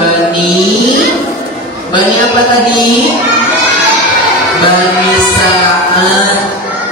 Bani apa tadi? Bani Sa'ad.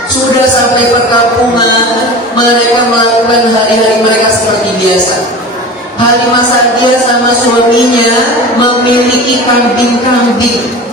Sudah sampai perkampungan, mereka melakukan hari-hari mereka seperti biasa. Halimah Sa'diyah sama suaminya memiliki kambing-kambing.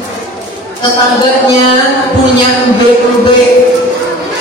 Tetangganya punya punya embek-embek.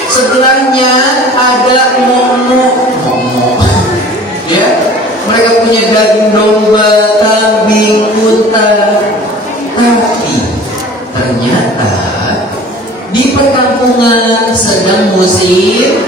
Sebelahnya ada momo. Ya, mereka punya daging domba, kambing, unta. Tapi ternyata di perkampungan sedang musim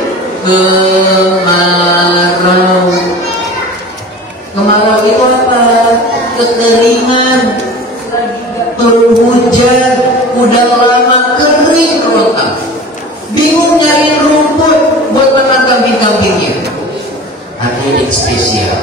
kemarau. Kemarau itu apa? Kekeringan. Turun hujan, udah lama kering kerontang. Bingung nyari rumput buat makan kambing-kambingnya. Ada yang spesial.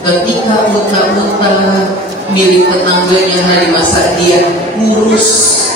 Ketika unta-unta milik tetangganya hari masa dia kurus,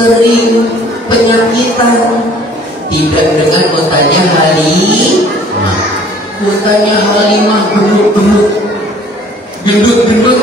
kering, penyakitan, tidak dengan untanya Halimah. Untanya Halimah gendut-gendut,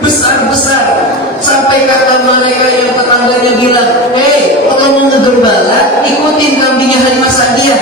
besar-besar, sampai kata mereka yang tetangganya bilang, "Hei, kalau mau ngegembala, ikutin kambingnya Halimah Sa'diyah."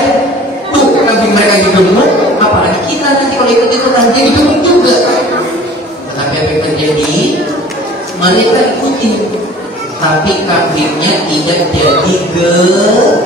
Tuh, kambing mereka digemuk, apalagi kita nanti kalau ikut-ikutan jadi gemuk juga. Tetapi apa yang terjadi? Mereka ikutin, tapi kambingnya tidak jadi gemuk,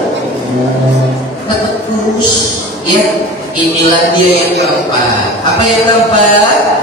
tetap kurus. Ya, inilah dia yang keempat. Apa yang keempat?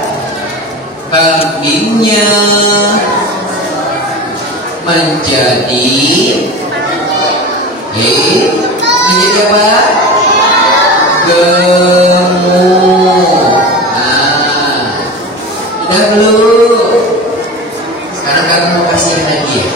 Kambingnya menjadi menjadi apa? Gemuk. Nah, udah belum? Sekarang kamu mau kasih hadiah.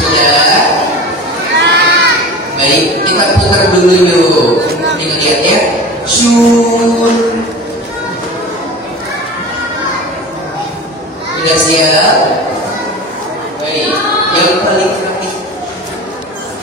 Sudah? Baik, kita putar dulu yuk. Tinggal lihat ya. Sudah siap? Baik, yang paling rapi.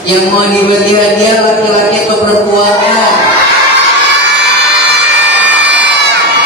Yang mau dibagi hadiah laki-laki atau perempuan?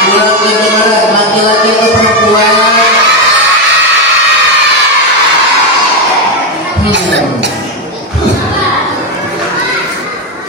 Ulang kedengaran, laki-laki atau perempuan?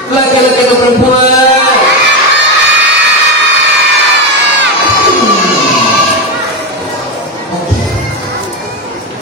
Laki-laki atau perempuan?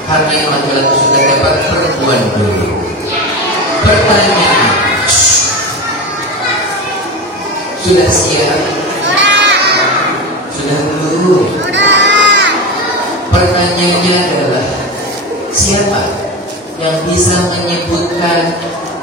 Karena yang laki-laki sudah dapat, perempuan dulu. Pertanyaan, sudah siap? Sudah belum? Pertanyaannya adalah, siapa yang bisa menyebutkan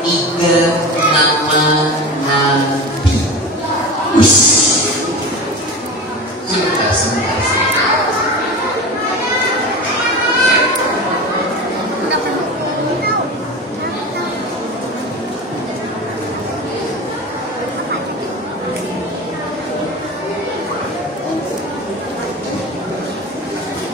3 nama Nabi? Sebentar.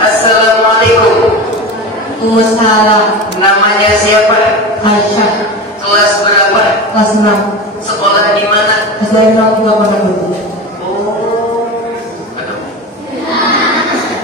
Assalamualaikum. Waalaikumsalam. Namanya siapa? Aisyah. Kelas berapa? Kelas 6. Sekolah di mana? SDN 3 Pondok Gede. Oh, aduh.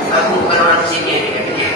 Aku bukan orang sini ya.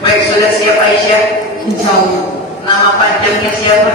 Baik, sudah siap Aisyah? Insyaallah. Nama panjangnya siapa?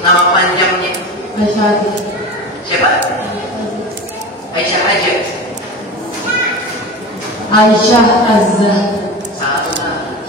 Nama panjangnya Aisyah. siapa? Aisyah aja. Aisyah Azza. Salah.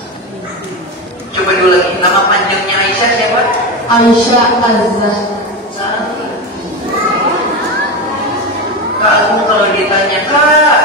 Coba dulu lagi. Nama panjangnya Aisyah siapa? Aisyah Azza. Salah. Kamu kalau ditanya, Kak,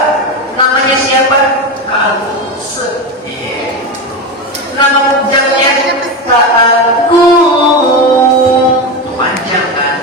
namanya siapa? Kamu nama panjangnya Kak Agung. Panjang kan?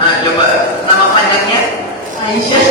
Nah, coba nama panjangnya Aisyah.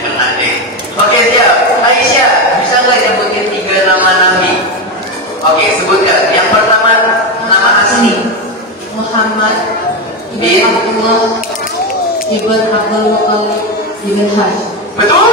Kena deh. Oke, siap. Aisyah, bisa nggak nyebutin 3 nama Nabi? Oke, sebutkan. Yang pertama, nama asli Muhammad bin Abdullah ibn Abdul Muttalib ibn Hashim. Betul.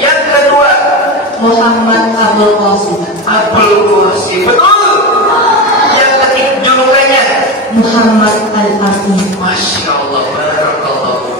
Yang kedua, Muhammad Abdul Qasim. Abdul Qasim. Betul. Yang ketiga, julukannya Muhammad Al-Aqi. Masya Allah, barakallahu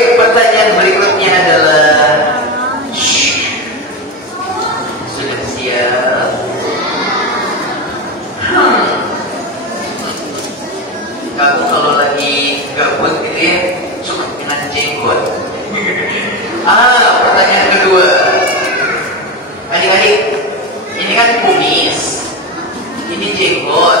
Ini jenggot.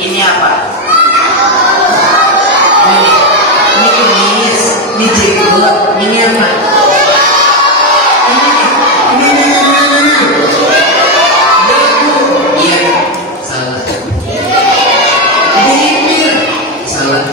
Ini apa? Ini kumis. Ini jenggot. Ini apa? Iya, salah. Ini salah.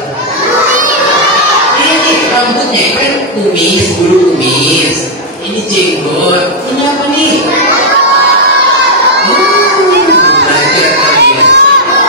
Ini rambutnya kan kumis, bulu kumis. Ini jenggot. Ini apa nih?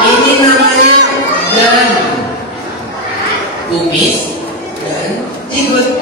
Ini namanya dan kumis dan jenggot.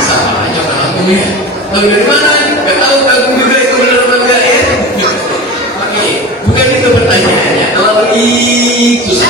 Sama aja kagum ya. Kagum dari mana? Gak tahu kagum juga itu benar apa enggak ya. Oke, bukan itu pertanyaannya. Kalau itu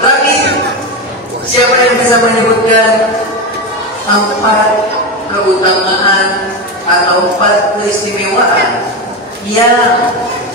lagi, siapa yang bisa menyebutkan 4 keutamaan atau 4 keistimewaan yang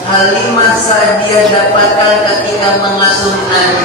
Halimah Sa'diyah dapatkan ketika mengasuh Nabi?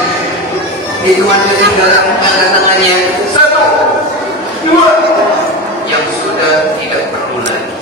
Hitungan ketiga, angkat tangannya. 1, 2, yang sudah tidak perlu lagi.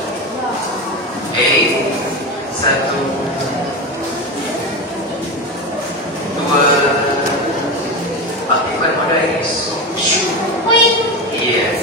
1, 2, aktifkan pada ini. Iya.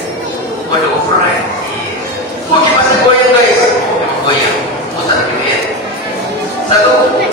Waduh, override. Iya. Oke, masih goyang guys. Goyang. Putar dulu ya. 1, 2.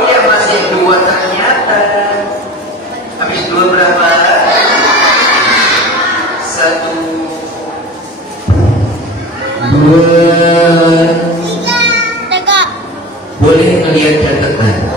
Iya, masih 2 ternyata. Habis 2 berapa? 1, 2. Boleh ngelihat catatan.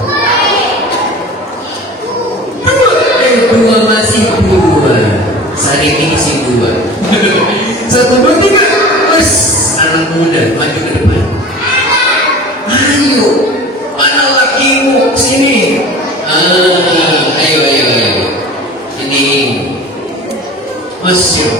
2 masih 2. Saat ini isi 2. 1, 2, 3. Mas, anak muda maju ke depan. Ayo, mana lakimu? Sini. Ayo. Ini Mas, yuk.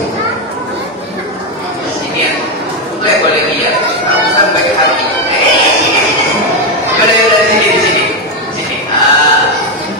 Sini ya. Boleh lihat. Kamu kan baik hati. Yaudah, sini.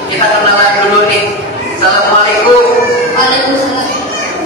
Kita kenalan dulu nih. Assalamualaikum. Waalaikumsalam.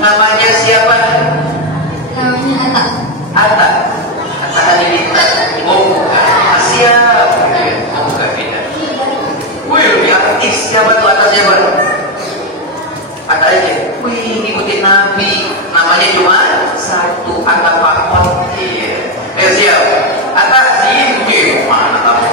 Namanya siapa? Namanya Atta. Atta Halilintar. Oh bukan. Siap. Oh bukan, beda. Wih, lebih aktif. Siapa tuh Atta siapa? Atta aja. Wih, ngikutin Nabi. Namanya cuma 1, Atta Fahmon. Iya. Siap. Atta, sini. Mana kamu?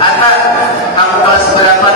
Atta, kamu kelas berapa?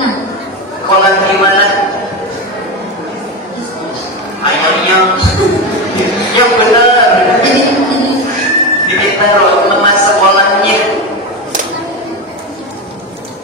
Nah, Sekolah di mana? Yang benar. Di Bintaro, nama sekolahnya.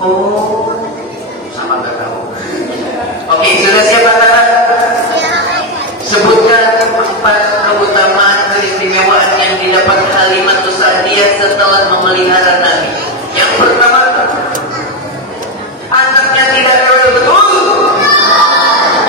Oh, sama gak tahu. Oke, sudah siap Tara? Sebutkan 4 keutamaan keistimewaan yang didapat Halimah Sa'diyah setelah memelihara Nabi. Yang pertama, anaknya tidak rewel betul.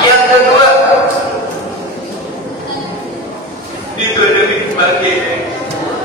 Yang kedua, itu ada dipakai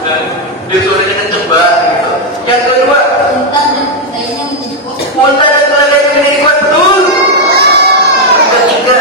dan dia suaranya kenceng banget gitu. Yang kedua, unta dan telaganya menjadi kuat betul. Ketiga,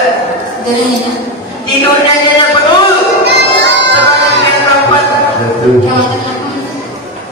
tidurnya nyenyak betul. Terakhir yang keempat,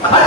apa?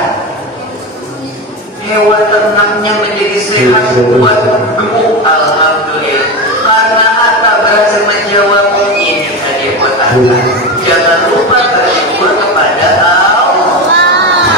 Hewan ternaknya menjadi sehat, kuat, gemuk. Alhamdulillah. Karena Atta berhasil menjawab ini hadiah buat Atta. Jangan lupa bersyukur kepada Allah.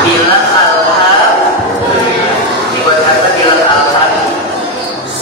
Bilang alhamdulillah. Buat Atta bilang alhamdulillah.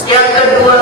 Yang kedua,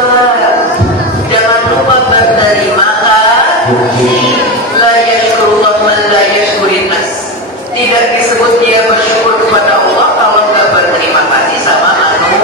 jangan lupa berterima kasih. La yashkurullah man la yashkurin nas. Tidak disebut dia bersyukur kepada Allah kalau nggak berterima kasih sama manusia.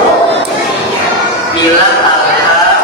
Bilang alhamdulillah.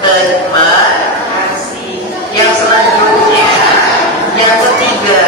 Terima kasih. Yang selanjutnya, yang ketiga,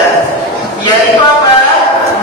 yaitu apa?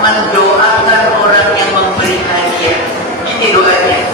Mendoakan orang yang memberi hadiah. Ini doanya.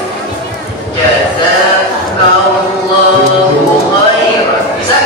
Jazakallahu khairan. Bisa?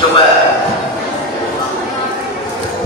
Coba.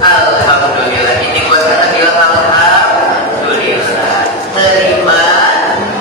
Alhamdulillah. Ini buat kata bilang alhamdulillah. Terima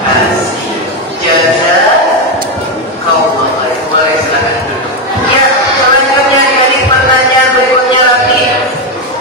kasih. Jazakallahu khairan. Boleh silakan duduk. Ya, selanjutnya dari pertanyaan berikutnya lagi.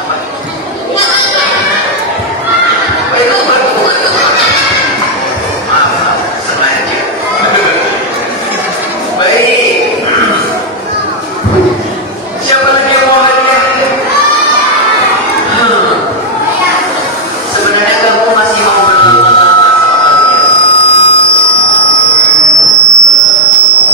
Apa?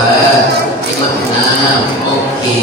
berapa? 56. Oke.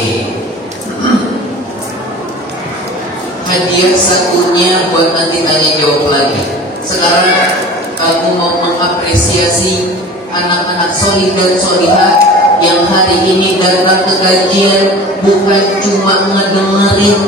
Hadiah satunya buat nanti tanya jawab lagi. Sekarang kamu mau mengapresiasi anak-anak solih dan solihah yang hari ini datang ke kajian, bukan cuma ngedengerin,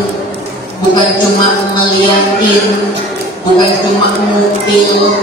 bukan cuma ngeliatin, bukan cuma ngupil.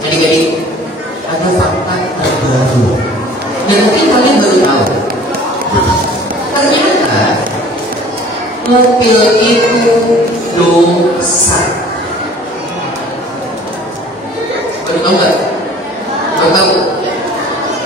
Adik-adik, ada fakta terbaru dan mungkin kalian baru tahu. Ternyata ngupil itu dosa. Baru tahu nggak? Baru tahu?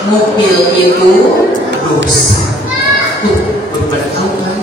Ngupil itu dosa. Baru pada tahu kan?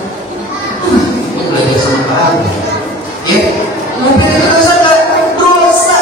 Mau belajar sama Pak Abi. Ya, ngupil itu dosa nggak? Dosa.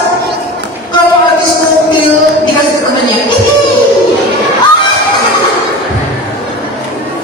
Kalau habis ngupil dikasih ke temannya,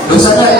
dosa nggak?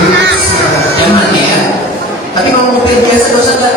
Dosa. Jangan ya. Tapi kalau ngupil biasa dosa nggak?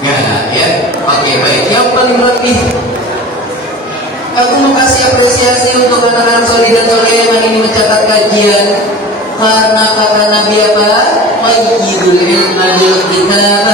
Nggak ya. Oke, baik. Yang paling lebih, aku mau kasih apresiasi untuk anak-anak soleh dan soleh yang hari ini mencatat kajian. Karena kata Nabi apa? Qayyidul ilma bil kitab.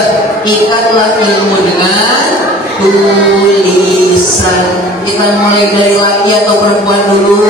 Ikatlah ilmu dengan tulisan. Kita mulai dari laki atau perempuan dulu.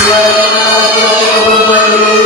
Suaranya laki-laki atau perempuan dulu.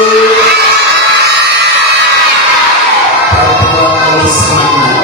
Perempuan lebih semangat,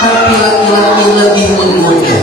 tapi laki-laki lebih menggoda.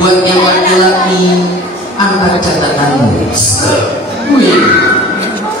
Buat yang laki-laki, angkat catatanmu. Wih,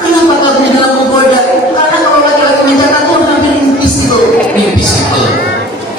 kenapa kamu bilang menggoda? Karena kalau laki-laki mencatat itu hampir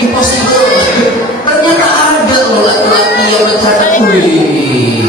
impossible. Ternyata ada loh laki-laki yang mencatat. Wih,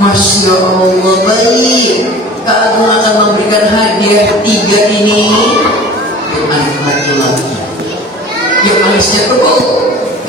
Masya Allah, baik. Kak Agung akan memberikan hadiah 3 ini dengan laki-laki yang alisnya tebal.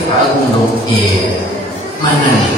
Kak Agung dong. Iya. Mana nih?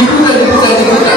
Dibuka.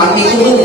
Paktikung.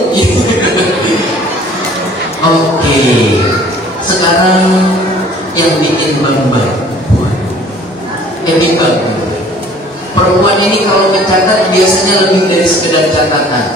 Oke. Sekarang yang bikin bangga. Perempuan ini kalau mencatat biasanya lebih dari sekedar catatan.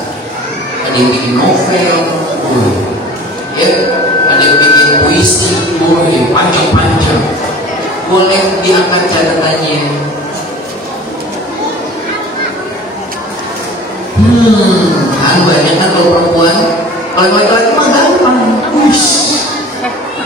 Ada yang bikin novel, ya, ada yang bikin puisi, panjang-panjang. Boleh diangkat catatannya. Banyak kan kalau perempuan. Kalau laki-laki mah gampang.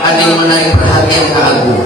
Ada yang menarik perhatian Kak Agung.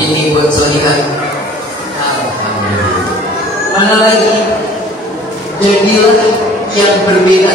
Ini buat solihat. Alhamdulillah. Mana lagi? Jadilah yang berbeda.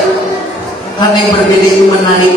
Karena yang berbeda itu menarik.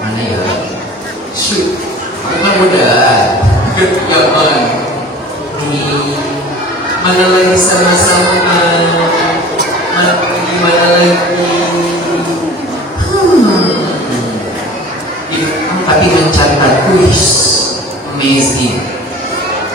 Mana ya? Shoot. Bukan mudah. Jangan. Mana lagi sama-sama? Mana lagi? Tapi mencatat, amazing.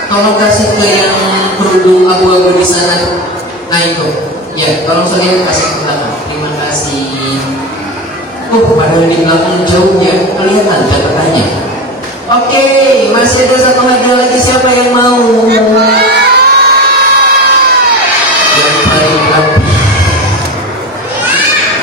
Tolong kasih ke yang kerudung abu-abu di sana. Nah itu, ya, tolong saya kasih ke belakang. Terima kasih. Padahal di belakang jauh ya, kelihatan catatannya. Oke, masih ada satu hadiah lagi. Siapa yang mau? Yang paling rapi.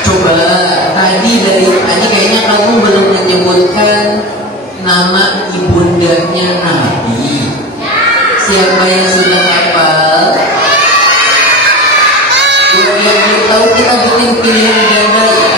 Coba tadi kayaknya kamu belum menyebutkan nama ibundanya Nabi. Siapa yang sudah hafal? Buat yang belum tahu, kita bikin pilihan ganda ya.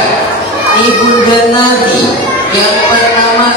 Ibunda Nabi yang pertama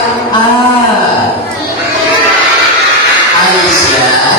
Aisyah,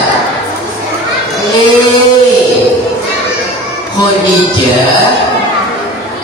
Khadijah,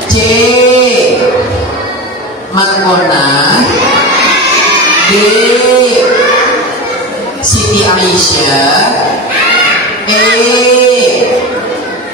C, Markona. D. Siti Aisyah. E.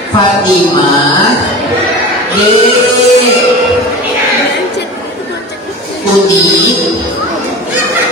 Fatimah. D. Uni.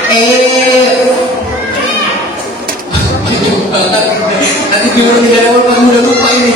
E. Nanti gimana tidak dapat kamu udah lupa ini.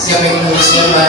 Siapa yang nulis siapa?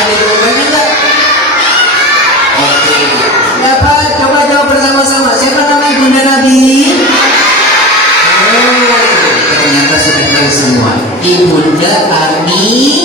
Ada jawabannya enggak? Oke. Dapat, coba jawab bersama-sama. Siapa nama ibunda Nabi? Oh, ternyata sudah tahu semua. Ibunda Ami.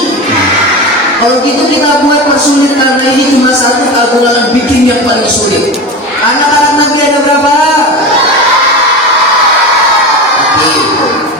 Kalau gitu kita buat persulit karena ini cuma satu tabungan bikin yang paling sulit. Anak-anak Nabi ada berapa? Oke,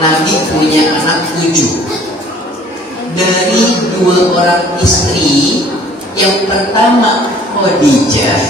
Nabi punya anak 7. Dari 2 orang istri, yang pertama Khadijah.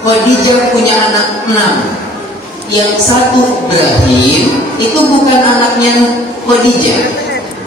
Khadijah punya anak 6. Yang satu Ibrahim, itu bukan anaknya Khadijah.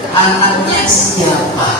Anaknya siapa?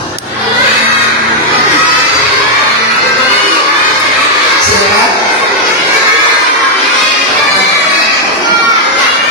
Siapa?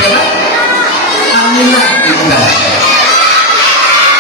Siapa? Aminah bukan.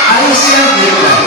Aisyah bukan.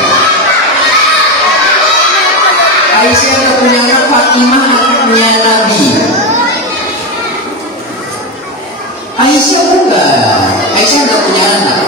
Aisyah tak punya anak. Fatimah anaknya Nabi. Aisyah bukan. Aisyah tak punya anak.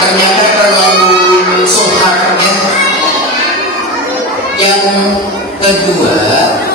Ternyata terlalu sohar ya. Yang kedua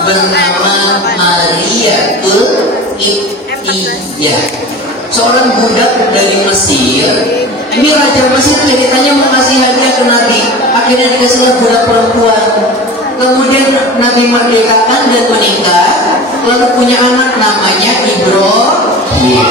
bernama Mariatul Qibtiyah, seorang budak dari Mesir. Ini raja Mesir ceritanya mau kasih hadiah ke Nabi, akhirnya dikasihlah budak perempuan. Kemudian Nabi merdekakan dan menikah, lalu punya anak namanya Ibrahim.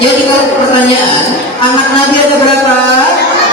Jadi kalau pertanyaan, anak Nabi ada berapa?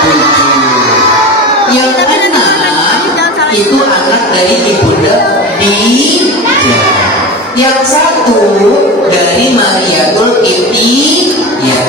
7. Yang keenam itu anak dari ibunda Khadijah. Yang satu dari Mariatul Qibtiyah.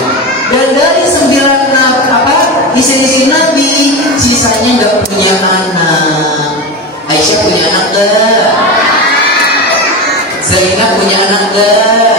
Dan dari 9 istri Nabi, sisanya nggak punya anak. Aisyah punya anak gak? Zainab punya anak gak?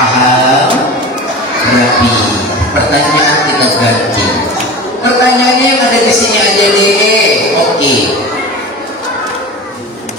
Paham? Berarti pertanyaan kita ganti. Pertanyaannya yang ada di sini aja deh. Oke.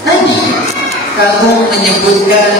Tadi kamu menyebutkan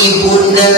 ibunda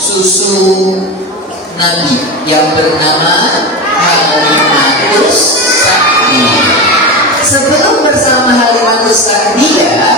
susu Nabi yang bernama Halimatus Sa'diyah. Sebelum bersama Halimatus Sa'diyah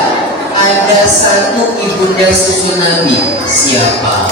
ada satu ibunda susu Nabi. Siapa?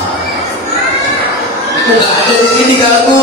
Itu nggak ada di sini kamu.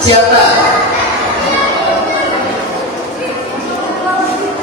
Siapa?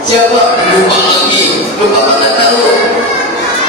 Siapa? Lupa lagi. Lupa banget tahu.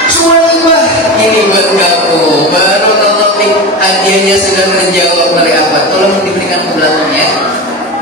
Suwaibah. Ini buat kamu. Baru kalau hadiahnya sudah terjawab oleh apa? Tolong diberikan ke belakang ya.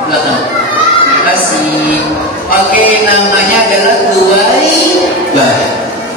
Belakang. Terima kasih. Oke, namanya adalah Suwaibah.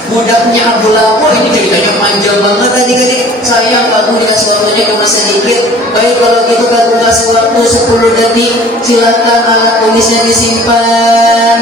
Budaknya Abu Lahab. Ini ceritanya panjang banget tadi kan. Sayang kamu dikasih waktunya cuma sedikit. Baik, kalau gitu kamu kasih waktu 10 detik. Silakan alat tulisnya disimpan.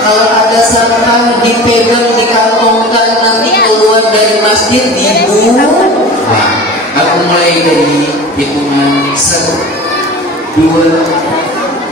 Kalau ada sampah dipegang, dikantongkan, nanti keluar dari masjid dibuang. Aku mulai dari hitungan 1, 2,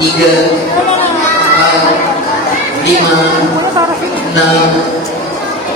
3, 4, 5, 6,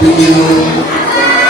7,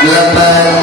8,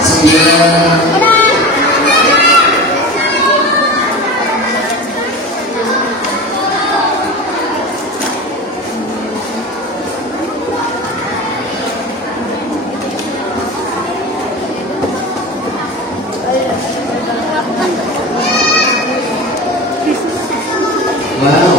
9. Wow,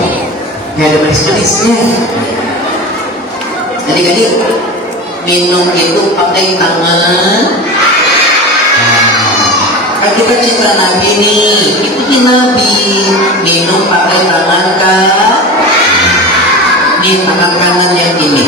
gak ada manis-manisnya. Adik-adik, minum itu pakai tangan. Kan kita cinta Nabi nih, itu di Nabi. Minum pakai tangan kan? Nih tangan kanan yang ini.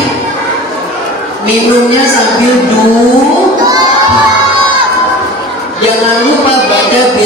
Minumnya sambil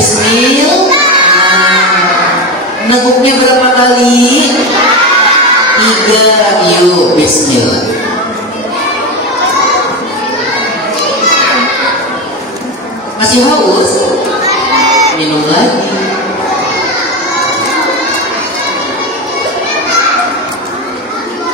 Bismillah. Neguknya berapa kali? 3. Yuk, Bismillah. Masih haus? Minum lagi.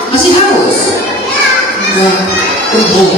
Masih haus? Enggak. Umbung.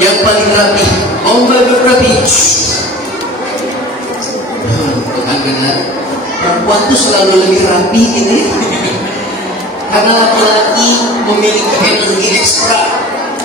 Yang paling rapi. Ombak rapi. Bukan benar. Perempuan tuh selalu lebih rapi gitu ya. Karena laki-laki memiliki energi ekstra,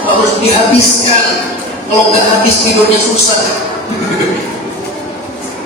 harus dihabiskan. Kalau nggak habis tidurnya susah.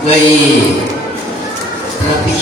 Baik, rapi.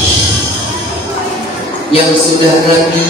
Yang sudah rapi,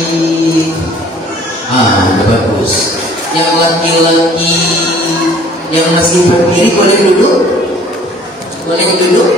udah bagus. Yang laki-laki yang masih berdiri boleh duduk, boleh duduk.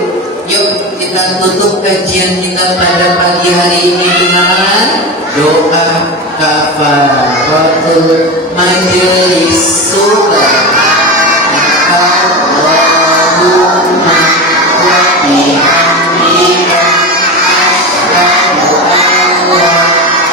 Yuk kita tutup kajian kita pada pagi hari ini dengan doa kafaratul majelis Allahumma wa bihamdika asyhadu an la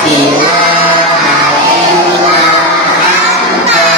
ilaha illa anta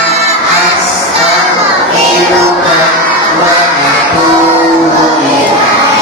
astaghfiruka wa atubu ilaik.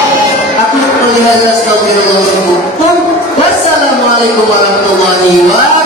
Aku melihat astagfirullahaladzim. Wassalamualaikum warahmatullahi wabarakatuh.